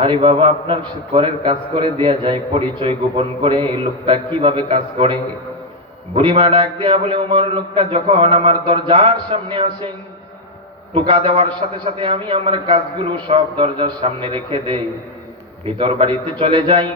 আরে বাবা, আপনার ঘরের কাজ করে দেয়া যায়, পরিচয় গোপন করে, এই লোকটা কিভাবে কাজ করে? বুড়িমা ডাক দিয়া বলে, উমর, লোকটা যখন আমার দরজার সামনে আসেন, টোকা দেওয়ার সাথে সাথে আমি আমার কাজগুলো সব দরজার সামনে রেখে দেই, ভিতর বাড়িতে চলে যাই।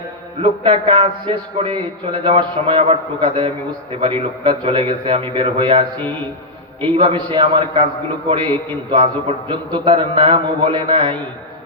লোকটা কাজ শেষ করে চলে যাওয়ার সময় আবার টোকা দেয়, আমি বুঝতে পারি লোকটা চলে গেছে, আমি বের হয়ে আসি। এইভাবে সে আমার কাজগুলো করে, কিন্তু আজও পর্যন্ত তার নামও বলে নাই,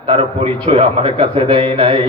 তার পরিচয় আমার কাছে দেয় নাই।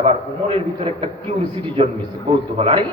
এবার উমরের ভিতরে একটা কিউরিসিটি জন্মেছে, কৌতূহল। আরে,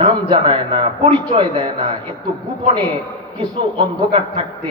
নাম জানায় না, পরিচয় দেয় না, এত গোপনে কিছু অন্ধকার থাকতে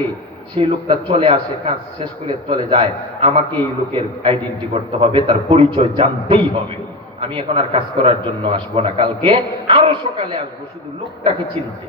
সেই লোকটা চলে আসে, কাজ শেষ করে চলে যায়। আমাকে এই লোকের আইডেন্টি করতে হবে, তার পরিচয় জানতেই হবে। আমি এখন আর কাজ করার জন্য আসবো না, কালকে আরো সকালে আসবো, শুধু লোকটাকে চিনতে।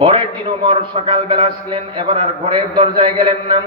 পরের দিন ওমর সকালবেলা আসলেন, এবার আর ঘরের দরজায় গেলেন না,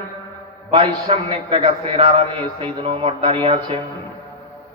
বাড়ির সামনে একটা গাছের আড়ালে সাইয়েদনা ওমর দাঁড়িয়ে আছেন।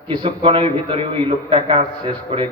কিছুক্ষণের ভিতরে ওই লোকটা কাজ শেষ করে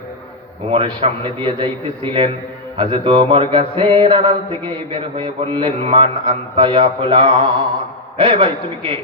ওমরের সামনে দিয়ে যাইতেছিলেন। হযরত ওমর গাছের আড়াল থেকে বের হয়ে বললেন, মান আনতা ইয়া ফুলান, হে ভাই, তুমি কে?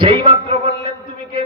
যেই মাত্র বললেন তুমি কে,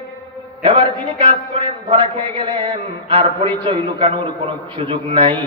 এবার যিনি কাজ করেন ধরা খেয়ে গেলেন, আর পরিচয় লুকানোর কোনো সুযোগ নাই।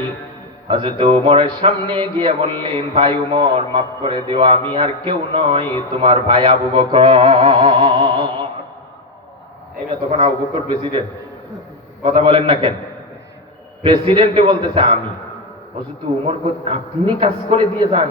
হযরত ওমরের সামনে গিয়ে বললেন, ভাই উমর, মাফ করে দিও, আমি আর কেউ নয়, তোমার ভাই আবু বকর। এই না, তখন আবু বকর প্রেসিডেন্ট, কথা বলেন না কেন? প্রেসিডেন্টকে বলতেছে আমি। হযরত উমর, আপনি কাজ করে দিয়ে যান,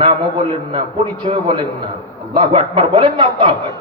নামও বলেন না, পরিচয়ও বলেন না, আল্লাহু আকবার বলেন না, আল্লাহু আকবার।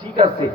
ঠিক আছে,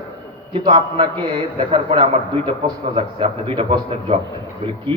কিন্তু আপনাকে দেখার পরে আমার দুইটা প্রশ্ন জাগছে, আপনি দুইটা প্রশ্নের জবাব দেন। বলি, কি?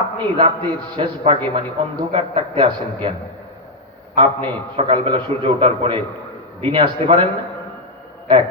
আপনি রাতের শেষ ভাগে, মানে অন্ধকার থাকতে আসেন কেন? আপনি সকালবেলা সূর্য ওঠার পরে দিনে আসতে পারেন না? এক।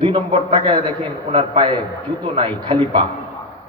দুই নম্বর, তাকায় দেখেন ওনার পায়ে জুতো নাই, খালি পা,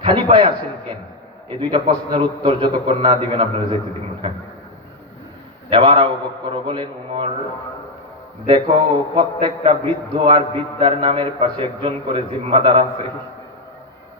খালি পায়ে আসেন কেন? এই দুইটা প্রশ্নের উত্তর যতক্ষণ না দিবেন আপনারা যেতে দিবেন না। এবার আবু বকর বলেন, উমর, দেখো, প্রত্যেকটা বৃদ্ধ আর বৃদ্ধার নামের পাশে একজন করে জিম্মাদার আছে।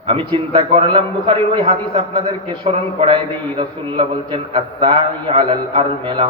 আমি চিন্তা করলাম, বুখারীর ওই হাদিস আপনাদেরকে স্মরণ করায় দেই। রাসূলুল্লাহ বলছেন, আস-সাই আলাল আরমিলা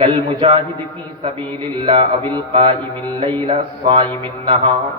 কাল মুজাহিদি ফি সাবিলিল্লাহ আবিল কাইমিল লাইলা সাইমিন নাহার।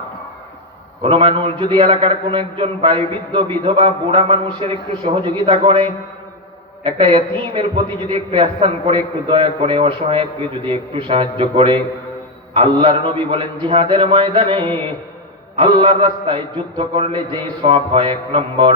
কোন মানুষ যদি এলাকার কোন একজন বয়োবৃদ্ধ, বিধবা, বুড়া মানুষের একটু সহযোগিতা করে, একটা এতিমের প্রতি যদি একটু ইহসান করে, একটু দয়া করে, অসহায়কে যদি একটু সাহায্য করে, আল্লাহর নবী বলেন, জিহাদের ময়দানে আল্লাহর রাস্তায় যুদ্ধ করলে যে সওয়াব হয়, এক নম্বর,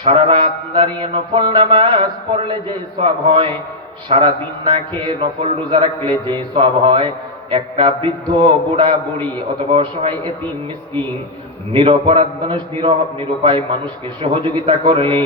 সারা রাত দাঁড়িয়ে নফল নামাজ পড়লে যে সওয়াব হয়, সারা দিন না খেয়ে নফল রোজা রাখলে যে সওয়াব হয়, একটা বৃদ্ধ, বুড়া, বুড়ি অথবা অসহায় এতিম, মিসকিন, নিরপরাধ মানুষ, নিরুপায় মানুষকে সহযোগিতা করলে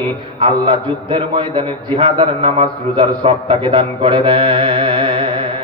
আল্লাহ যুদ্ধের ময়দানে জিহাদার নামাজ রোজার সওয়াব তাকে দান করে দেন।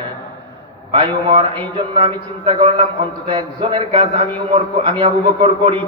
ভাই উমর, এই জন্য আমি চিন্তা করলাম, অন্তত একজনের কাজ আমি আবু বকর করি,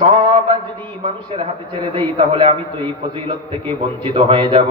সব যদি মানুষের হাতে ছেড়ে দেই তাহলে আমি তো এই ফজিলত থেকে বঞ্চিত হয়ে যাব।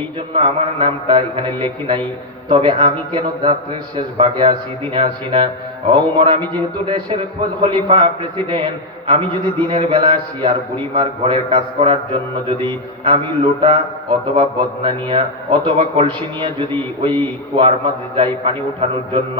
এই জন্য আমার নামটা এখানে লেখি নাই। তবে আমি কেন রাত্রের শেষ ভাগে আসি, দিনে আসি না? ও ওমর, আমি যেহেতু দেশের খলিফা প্রেসিডেন্ট, আমি যদি দিনের বেলা আসি আর বুড়িমার ঘরের কাজ করার জন্য যদি আমি লোটা অথবা বদনা নিয়া অথবা কলসি নিয়ে যদি ওই কুয়ার মাঝে যাই পানি উঠানোর জন্য,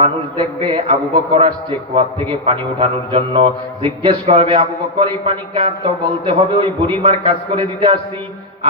মানুষ দেখবে আবু বকর আসছে কুয়ার থেকে পানি উঠানোর জন্য, জিজ্ঞেস করবে আবু বকর এই পানি কার, তো বলতে হবে ওই বুড়িমার কাজ করে দিতে আসছি।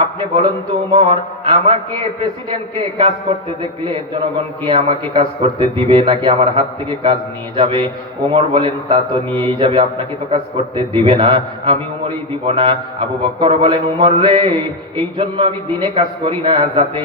আপনি বলেন তো ওমর, আমাকে প্রেসিডেন্টকে কাজ করতে দেখলে জনগণ কি আমাকে কাজ করতে দিবে নাকি আমার হাত থেকে কাজ নিয়ে যাবে? ওমর বলেন তা তো নিয়েই যাবে, আপনাকে তো কাজ করতে দিবে না, আমি ওমরই দিব না। আবু বকর বলেন ওমর রে, এই জন্য আমি দিনে কাজ করি না, যাতে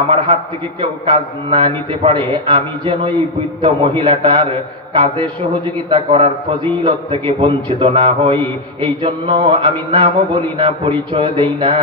আমার হাত থেকে কেউ কাজ না নিতে পারে, আমি যেন এই বৃদ্ধ মহিলাটার কাজে সহযোগিতা করার ফজিলত থেকে বঞ্চিত না হই, এই জন্য আমি নামও বলি না, পরিচয় দেই না,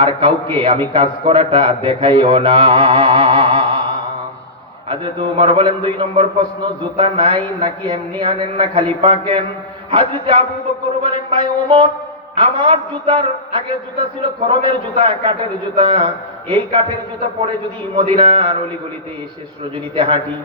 আর কাউকে আমি কাজ করাটা দেখাইও না। হযরত ওমর বলেন 2 নম্বর প্রশ্ন, জুতা নাই নাকি এমনি আনেন না খালি পাকেন? হযরত আবু বকর বলেন ভাই ওমর, আমার জুতার আগে জুতা ছিল খরমের জুতা, কাঠের জুতা, এই কাঠের জুতা পরে যদি মদিনার অলিগলিতে শেষ রজনীতে হাঁটি,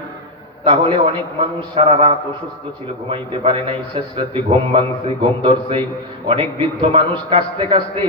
তাহলে অনেক মানুষ সারা রাত অসুস্থ ছিল, ঘুমাইতে পারে নাই, শেষ রাত্রি ঘুম ভাঙছে, ঘুম ধরছে, অনেক বৃদ্ধ মানুষ কাশতে কাশতে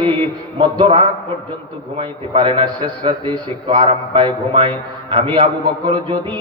মধ্যরাত পর্যন্ত ঘুমাইতে পারে না, শেষ রাতে সে একটু আরাম পায়, ঘুমায়। আমি আবু বকর যদি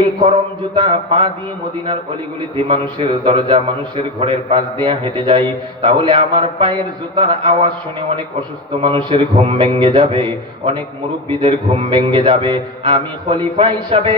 এই করম জুতা পা দিয়ে মদিনার অলিগলিতে মানুষের দরজা মানুষের ঘরের পাশ দিয়ে হেঁটে যাই, তাহলে আমার পায়ের জুতার আওয়াজ শুনে অনেক অসুস্থ মানুষের ঘুম ভেঙে যাবে, অনেক মুরব্বীদের ঘুম ভেঙে যাবে। আমি খলিফা হিসাবে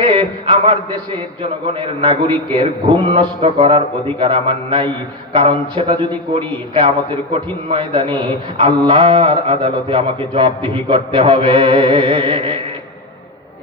আমার দেশের জনগণের নাগরিকের ঘুম নষ্ট করার অধিকার আমার নাই, কারণ সেটা যদি করি কিয়ামতের কঠিন ময়দানে আল্লাহর আদালতে আমাকে জবাবদিহি করতে হবে।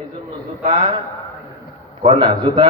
এজন্য জুতা কনা জুতা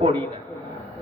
পরি না।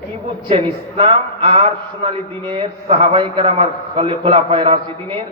কি বুঝছেন? ইসলাম আর সোনালী দিনের সাহাবায়ে কেরাম আর খোলাফায়ে রাশিদিনের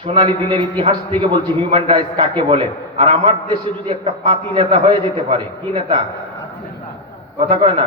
সোনালী দিনের ইতিহাস থেকে বলছি হিউম্যান রাইটস কাকে বলে। আর আমার দেশে যদি একটা পাতি নেতা হয়ে যেতে পারে, কি নেতা? কথা কয় না,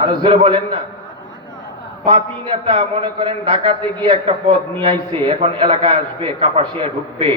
আরো জোরে বলেন না। পাতি নেতা মনে করেন ঢাকাতে গিয়ে একটা পদ নিয়ে আইছে, এখন এলাকায় আসবে, কাপাসিয়ায় ঢুকবে,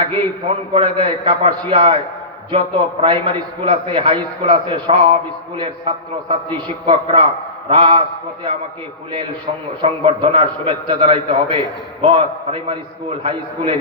আগেই ফোন করে দেয় কাপাসিয়ায় যত প্রাইমারি স্কুল আছে, হাই স্কুল আছে, সব স্কুলের ছাত্র ছাত্রী শিক্ষকরা রাজপথে আমাকে ফুলের সংবর্ধনার শুভেচ্ছা জানাইতে হবে। বস, প্রাইমারি স্কুল হাই স্কুলের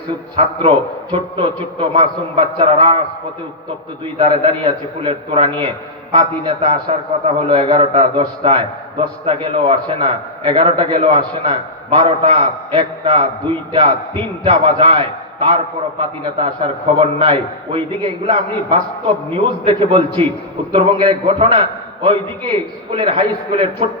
ছাত্র ছোট্ট ছোট্ট মাসুম বাচ্চারা রাজপথে উত্তপ্ত দুই ধারে দাঁড়িয়ে আছে ফুলের তোড়া নিয়ে। পাতি নেতা আসার কথা হলো 11টা 10টায়, 10টা গেল আসে না, 11টা গেল আসে না, 12টা 1টা 2টা 3টা বাজায়, তারপরও পাতি নেতা আসার খবর নাই। ওইদিকে এগুলো আমি বাস্তব নিউজ দেখে বলছি, উত্তরবঙ্গের এক ঘটনা। ওইদিকে স্কুলের হাই স্কুলের ছোট্ট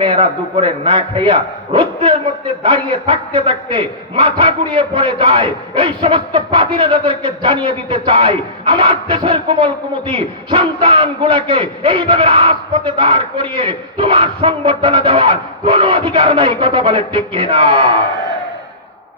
মেয়েরা দুপুরে না খাইয়া রোদ্রের মধ্যে দাঁড়িয়ে থাকতে থাকতে মাথা ঘুরিয়ে পড়ে যায়। এই সমস্ত পাতি নেতাদেরকে জানিয়ে দিতে চাই, আমার দেশের কোমল কুমতি সন্তান গুলাকে এইভাবে রাজপথে দাঁড় করিয়ে তোমার সংবর্ধনা দেওয়ার কোনো অধিকার নাই। কথা বলে ঠিক কিনা?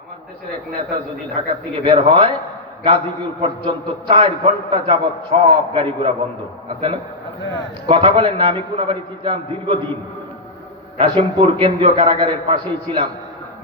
আমার দেশের এক নেতা যদি ঢাকা থেকে বের হয়, গাজীপুর পর্যন্ত 4 ঘন্টা যাবৎ সব গাড়ি ঘোড়া বন্ধ আছে না? কথা বলেন না। আমি কোনাবাড়িতে ছিলাম দীর্ঘদিন, কাশিমপুর কেন্দ্রীয় কারাগারের পাশেই ছিলাম।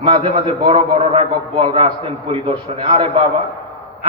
মাঝে মাঝে বড় বড় রাগবলরা আসতেন পরিদর্শনে। আরে বাবা,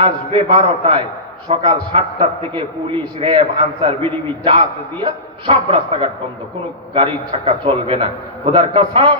আসবে 12টায়, সকাল 7টার থেকে পুলিশ, র্যাব, আনসার, বিডিবি যা দিয়ে সব রাস্তাঘাট বন্ধ, কোনো গাড়ির চাকা চলবে না। খোদার কসম,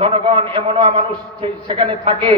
জনগণ এমনও মানুষ সেখানে থাকে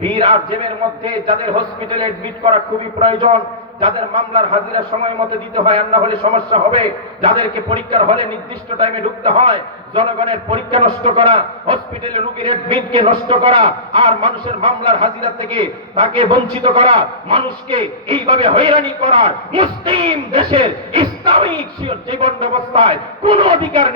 ভিড় আর জ্যামের মধ্যে, যাদের হসপিটালে এডমিট করা খুবই প্রয়োজন, যাদের মামলার হাজিরা সময় মতো দিতে হয়, আর না হলে সমস্যা হবে, যাদেরকে পরীক্ষার হলে নির্দিষ্ট টাইমে ঢুকতে হয়। জনগণের পরীক্ষা নষ্ট করা, হসপিটালে রোগীর এডমিটকে নষ্ট করা, আর মানুষের মামলার হাজিরা থেকে তাকে বঞ্চিত করা, মানুষকে এইভাবে হয়রানি করা মুসলিম দেশের ইসলামিক জীবন ব্যবস্থায় কোনো অধিকার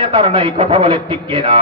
নেতার নাই। কথা বলে ঠিক কিনা?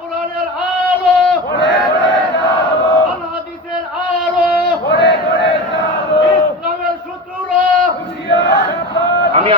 কোরআনের আলো, হাদিসের আলো, ইসলামের শত্রুরা। আমি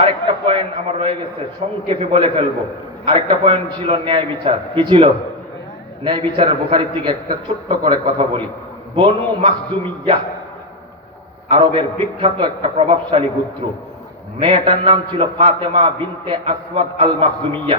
আরেকটা পয়েন্ট আমার রয়ে গেছে, সংক্ষেপে বলে ফেলবো। আরেকটা পয়েন্ট ছিল ন্যায় বিচার। কি ছিল? ন্যায় বিচারের বুখারী থেকে একটা ছোট্ট করে কথা বলি। বনু মাখজুমিয়াহ আরবের বিখ্যাত একটা প্রভাবশালী গোত্র। মেয়েটার নাম ছিল ফাতেমা বিনতে আসওয়াদ আল মাখজুমিয়া।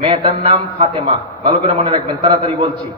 মেয়েটার নাম ফাতেমা, ভালো করে মনে রাখবেন, তাড়াতাড়ি বলছি।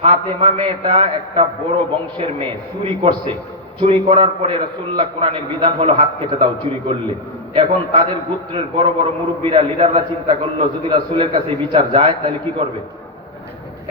ফাতেমা মেয়েটা একটা বড় বংশের মেয়ে, চুরি করছে। চুরি করার পরে রাসূলুল্লাহ কোরআনের বিধান হলো হাত কেটে দাও চুরি করলে। এখন তাদের গোত্রের বড় বড় মুরব্বীরা লিডাররা চিন্তা করলো যদি রাসূলের কাছে বিচার যায় তাহলে কি করবে।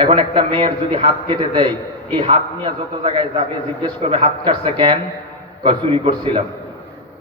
এখন একটা মেয়ের যদি হাত কেটে দেয়, এই হাত নিয়ে যত জায়গায় যাবে জিজ্ঞেস করবে হাত কাটছে কেন, কয় চুরি করছিলাম।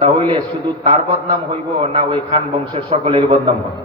তাহলে শুধু তার বদনাম হইব না ওই খান বংশের সকলের বদনাম হবে?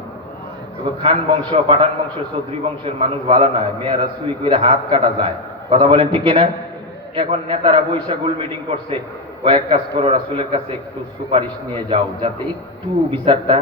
খান বংশ, পাঠান বংশ, চৌধুরী বংশের মানুষ ভালো নয়, মেয়েরা চুরি করে হাত কাটা যায়। কথা বলেন ঠিক কিনা? এখন নেতারা বৈশা গোল মিটিং করছে, কয়েক কাজ করো, রাসূলের কাছে একটু সুপারিশ নিয়ে যাও যাতে একটু বিচারটা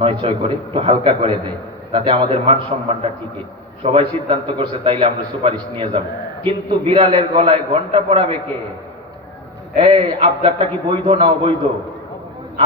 নয়চয় করে একটু হালকা করে দেয়, তাতে আমাদের মান সম্মানটা ঠিকই। সবাই সিদ্ধান্ত করছে তাইলে আমরা সুপারিশ নিয়ে যাব। কিন্তু বিড়ালের গলায় ঘন্টা পরাবে কে? এই আবদারটা কি বৈধ না অবৈধ?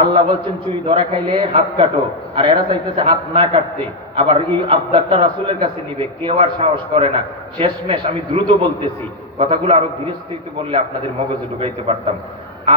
আল্লাহ বলছেন চুরি ধরা খাইলে হাত কাটো, আর এরা চাইতেছে হাত না কাটতে, আবার এই আবদারটা রাসূলের কাছে নিবে, কেউ আর সাহস করে না। শেষমেশ আমি দ্রুত বলতেছি, কথাগুলো আরো ধীরে স্থিরে বললে আপনাদের মগজে ঢুকাইতে পারতাম।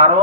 আরো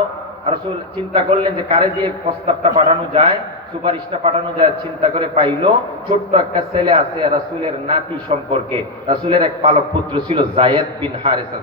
রাসূল চিন্তা করলেন যে কারে দিয়ে প্রস্তাবটা পাঠানো যায়, সুপারিশটা পাঠানো যায়। চিন্তা করে পাইলো ছোট্ট একটা ছেলে আছে রাসূলের নাতি সম্পর্কে। রাসূলের এক পালক পুত্র ছিল যায়েদ বিন হারেসা।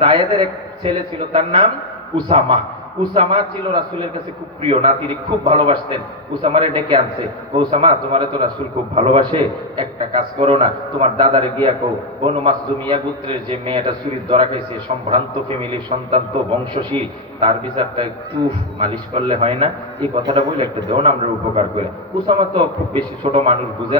যায়েদের এক ছেলে ছিল, তার নাম উসামা। উসামা ছিল রাসূলের কাছে খুব প্রিয়, নাতির খুব ভালোবাসতেন। উসামারে ডেকে আনছে, উসামা তোমারে তো রাসূল খুব ভালোবাসে, একটা কাজ করো না, তোমার দাদারে গিয়া কও বনু মাখজুমিয়া গোত্রের যে মেয়েটা চুরির ধরা খাইছে, সম্ভ্রান্ত ফ্যামিলির সন্তান তো, বংশশীল, তার বিচারটা একটু মালিশ করলে হয় না? এই কথাটা বলে একটা দেও না, আমরা উপকার করে। উসামা তো খুব বেশি ছোট মানুষ, বুঝে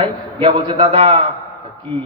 নাই, গিয়া বলছে দাদা কি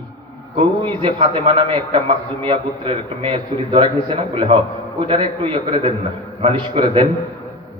ওই যে ফাতেমা নামে একটা মাখজুমিয়া গোত্রের একটা মেয়ে চুরি ধরা খেয়েছে না, বলে হ ওইটারে একটু ইয়ে করে দেন না, মালিশ করে দেন।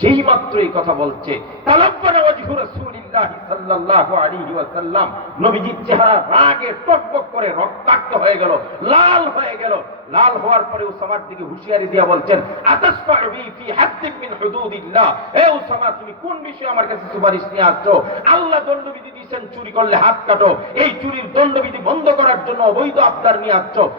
যেই মাত্র এই কথা বলছে, তালাব্বানা ওয়াজহু রাসূলিল্লাহি সাল্লাল্লাহু আলাইহি ওয়াসাল্লাম, নবীজির চেহারা রাগে টকবক করে রক্তাক্ত হয়ে গেল, লাল হয়ে গেল। লাল হওয়ার পরে উসামার দিকে হুঁশিয়ারি দিয়া বলছেন, আতাসফাউবি ফি হাদ্দিন মিন হুদুদিল্লাহ, হে উসামা তুমি কোন বিষয়ে আমার কাছে সুপারিশ নিয়ে আসছো? আল্লাহ দণ্ডবিধি দিয়েছেন চুরি করলে হাত কাটো, এই চুরির দণ্ডবিধি বন্ধ করার জন্য অবৈধ আবদার নিয়ে আসছো,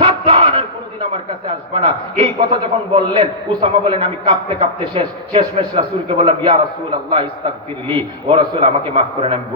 সাবধান, আর কোনোদিন আমার কাছে আসবে না। এই কথা যখন বললেন, উসামা বলেন আমি কাঁপতে কাঁপতে শেষমেশ রাসূলকে বললাম, ইয়া রাসূলুল্লাহ ইস্তাগফিরলি, ও রাসূল আমাকে মাফ করেন, আমি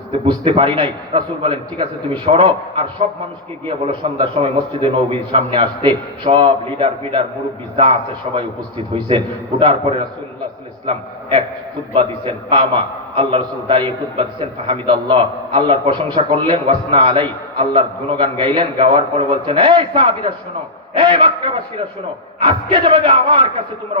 বুঝতে পারি নাই। রাসূল বলেন ঠিক আছে তুমি সরো, আর সব মানুষকে গিয়ে বলো সন্ধ্যার সময় মসজিদে নববীর সামনে আসতে। সব লিডার মুরব্বী যা আছে সবাই উপস্থিত হয়েছেন। ওঠার পরে রাসূলুল্লাহ সাল্লাল্লাহু আলাইহি ওয়াসাল্লাম এক খুতবা দিয়েছেন, কামা, আল্লাহ রাসূল দাঁড়িয়ে খুতবা দিয়েছেন, ফাহামিদাল্লাহ, আল্লাহর প্রশংসা করলেন, ওয়াসনা আলাই, আল্লাহর গুণগান গাইলেন। গাওয়ার পরে বলছেন, এই সাহাবীরা শোনো, এই মক্কাবাসীরা শোনো, আজকে যেভাবে আমার কাছে তোমরা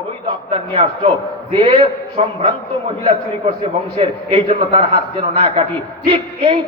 অবৈধ আবদার নিয়ে আসছো যে সম্ভ্রান্ত মহিলা চুরি করছে বংশের, এই জন্য তার হাত যেন না কাটি, ঠিক এই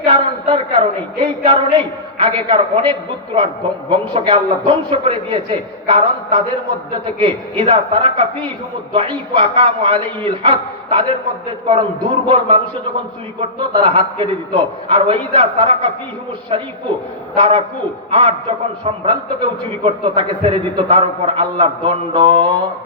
কারণেই আগেকার অনেক গোত্র আর বংশকে আল্লাহ ধ্বংস করে দিয়েছে। কারণ তাদের মধ্যে থেকে ইযা তারাকা ফীহুমুদ দাঈফু আকামু আলাইহিল হক, তাদের মধ্যে কারণ দুর্বল মানুষে যখন চুরি করত তারা হাত কেটে দিত। আর ওয়াইযা তারাকা ফীহুমুশ শরীফু তারাকু, আর যখন সম্ভ্রান্ত কেউ চুরি করত তাকে ছেড়ে দিত, তার উপর আল্লাহর দণ্ড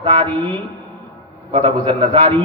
জারি, কথা বুঝেন না, জারি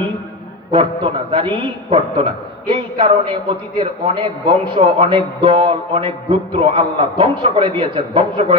করত না। এই কারণে অতীতের অনেক বংশ, অনেক দল, অনেক গোত্র আল্লাহ ধ্বংস করে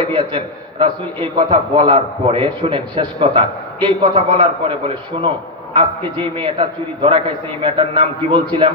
দিয়েছেন। রাসূল এই কথা বলার পরে, শুনেন শেষ কথা, এই কথা বলার পরে বলে, শোনো আজকে যে মেয়েটা চুরি ধরা খাইছে এই মেয়েটার নাম কি বলছিলাম?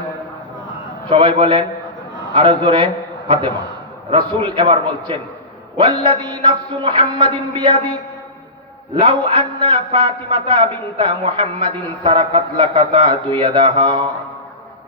সবাই বলেন আরো জোরে, ফাতেমা। রাসূল এবার বলছেন, ওয়াল্লাযী নাফসু মুহাম্মাদিন বিয়াদি লাউ আন্না ফাতিমাতা বিনতা মুহাম্মাদিন সারাকাত লাকাতাতু ইয়াদাহা।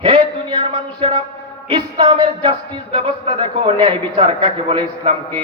হে দুনিয়ার মানুষেরা, ইসলামের জাস্টিস ব্যবস্থা দেখো, ন্যায় বিচার কাকে বলে ইসলামকে।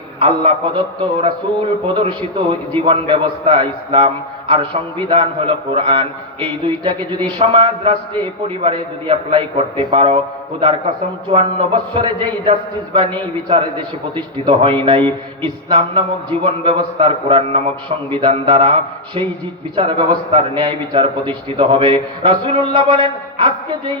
আল্লাহ প্রদত্ত, রাসূল প্রদর্শিত জীবন ব্যবস্থা ইসলাম, আর সংবিধান হলো কোরআন। এই দুইটাকে যদি সমাজ, রাষ্ট্রে, পরিবারে যদি অ্যাপ্লাই করতে পারো, খোদার কসম 54 বছরে যেই জাস্টিস বা ন্যায় বিচারে দেশে প্রতিষ্ঠিত হয় নাই, ইসলাম নামক জীবন ব্যবস্থার, কোরআন নামক সংবিধান দ্বারা সেই বিচার ব্যবস্থার ন্যায় বিচার প্রতিষ্ঠিত হবে। রাসূলুল্লাহ বলেন, আজকে যেই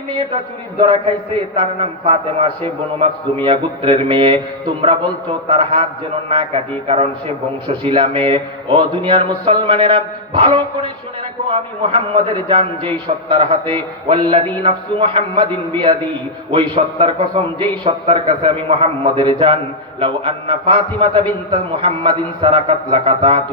মেয়েটা চুরির ধরা খাইছে তার নাম ফাতেমা, সে বনু মাখজুমিয়া গোত্রের মেয়ে। তোমরা বলছো তার হাত যেন না কাটি, কারণ সে বংশশীলা মেয়ে। ও দুনিয়ার মুসলমানেরা, ভালো করে শুনে রাখো, দেখো আমি মুহাম্মাদের জান যেই সত্তার হাতে, ওয়াল্লাযী নাফসু মুহাম্মাদিন বিয়াদি, ওই সত্তার কসম যেই সত্তার কাছে আমি মুহাম্মাদের জান, লাউ আন্না ফাতিমাতা বিনত মুহাম্মাদিন সারাকাত লাকাতাতু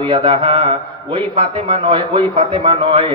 ইয়াদাহা, ওই ফাতেমা নয়,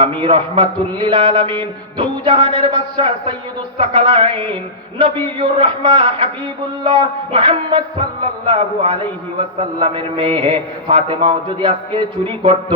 আমি রাহমাতুল লিল আলামিন, দু জাহানের বাদশা সাইয়্যিদুস সাকালাইন, নবিয়ুর রাহমা হাবিবুল্লাহ মুহাম্মদ সাল্লাল্লাহু আলাইহি ওয়াসাল্লামের মেয়ে ফাতেমাও যদি আজকে চুরি করত,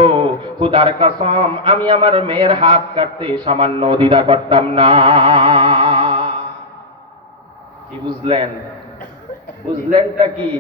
খোদার কসম আমি আমার মেয়ের হাত কাটতে সামান্য দ্বিধা করতাম না। কি বুঝলেনটা কি?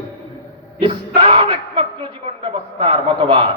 ইসলাম একমাত্র জীবন ব্যবস্থার মতবাদ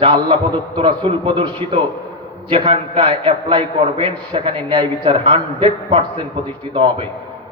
যা আল্লাহ প্রদত্ত, রাসূল প্রদর্শিত, যেখানটায় অ্যাপ্লাই করবেন সেখানে ন্যায় বিচার 100% প্রতিষ্ঠিত হবে।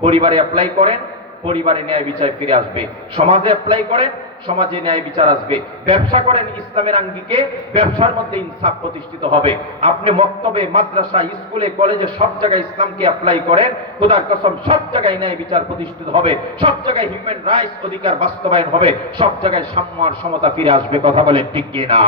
পরিবারে অ্যাপ্লাই করেন, পরিবারে ন্যায় বিচার ফিরে আসবে। সমাজে অ্যাপ্লাই করেন, সমাজে ন্যায় বিচার আসবে। ব্যবসা করেন ইসলামের আঙ্গিকে, ব্যবসার মধ্যে ইনসাফ প্রতিষ্ঠিত হবে। আপনি মক্তবে, মাদ্রাসা, স্কুলে, কলেজে সব জায়গায় ইসলামকে অ্যাপ্লাই করেন, খোদার কসম সব জায়গায় ন্যায় বিচার প্রতিষ্ঠিত হবে, সব জায়গায় হিউম্যান রাইটস অধিকার বাস্তবায়ন হবে, সব জায়গায় সাম্য আর সমতা ফিরে আসবে। কথা বলেন ঠিক কিনা?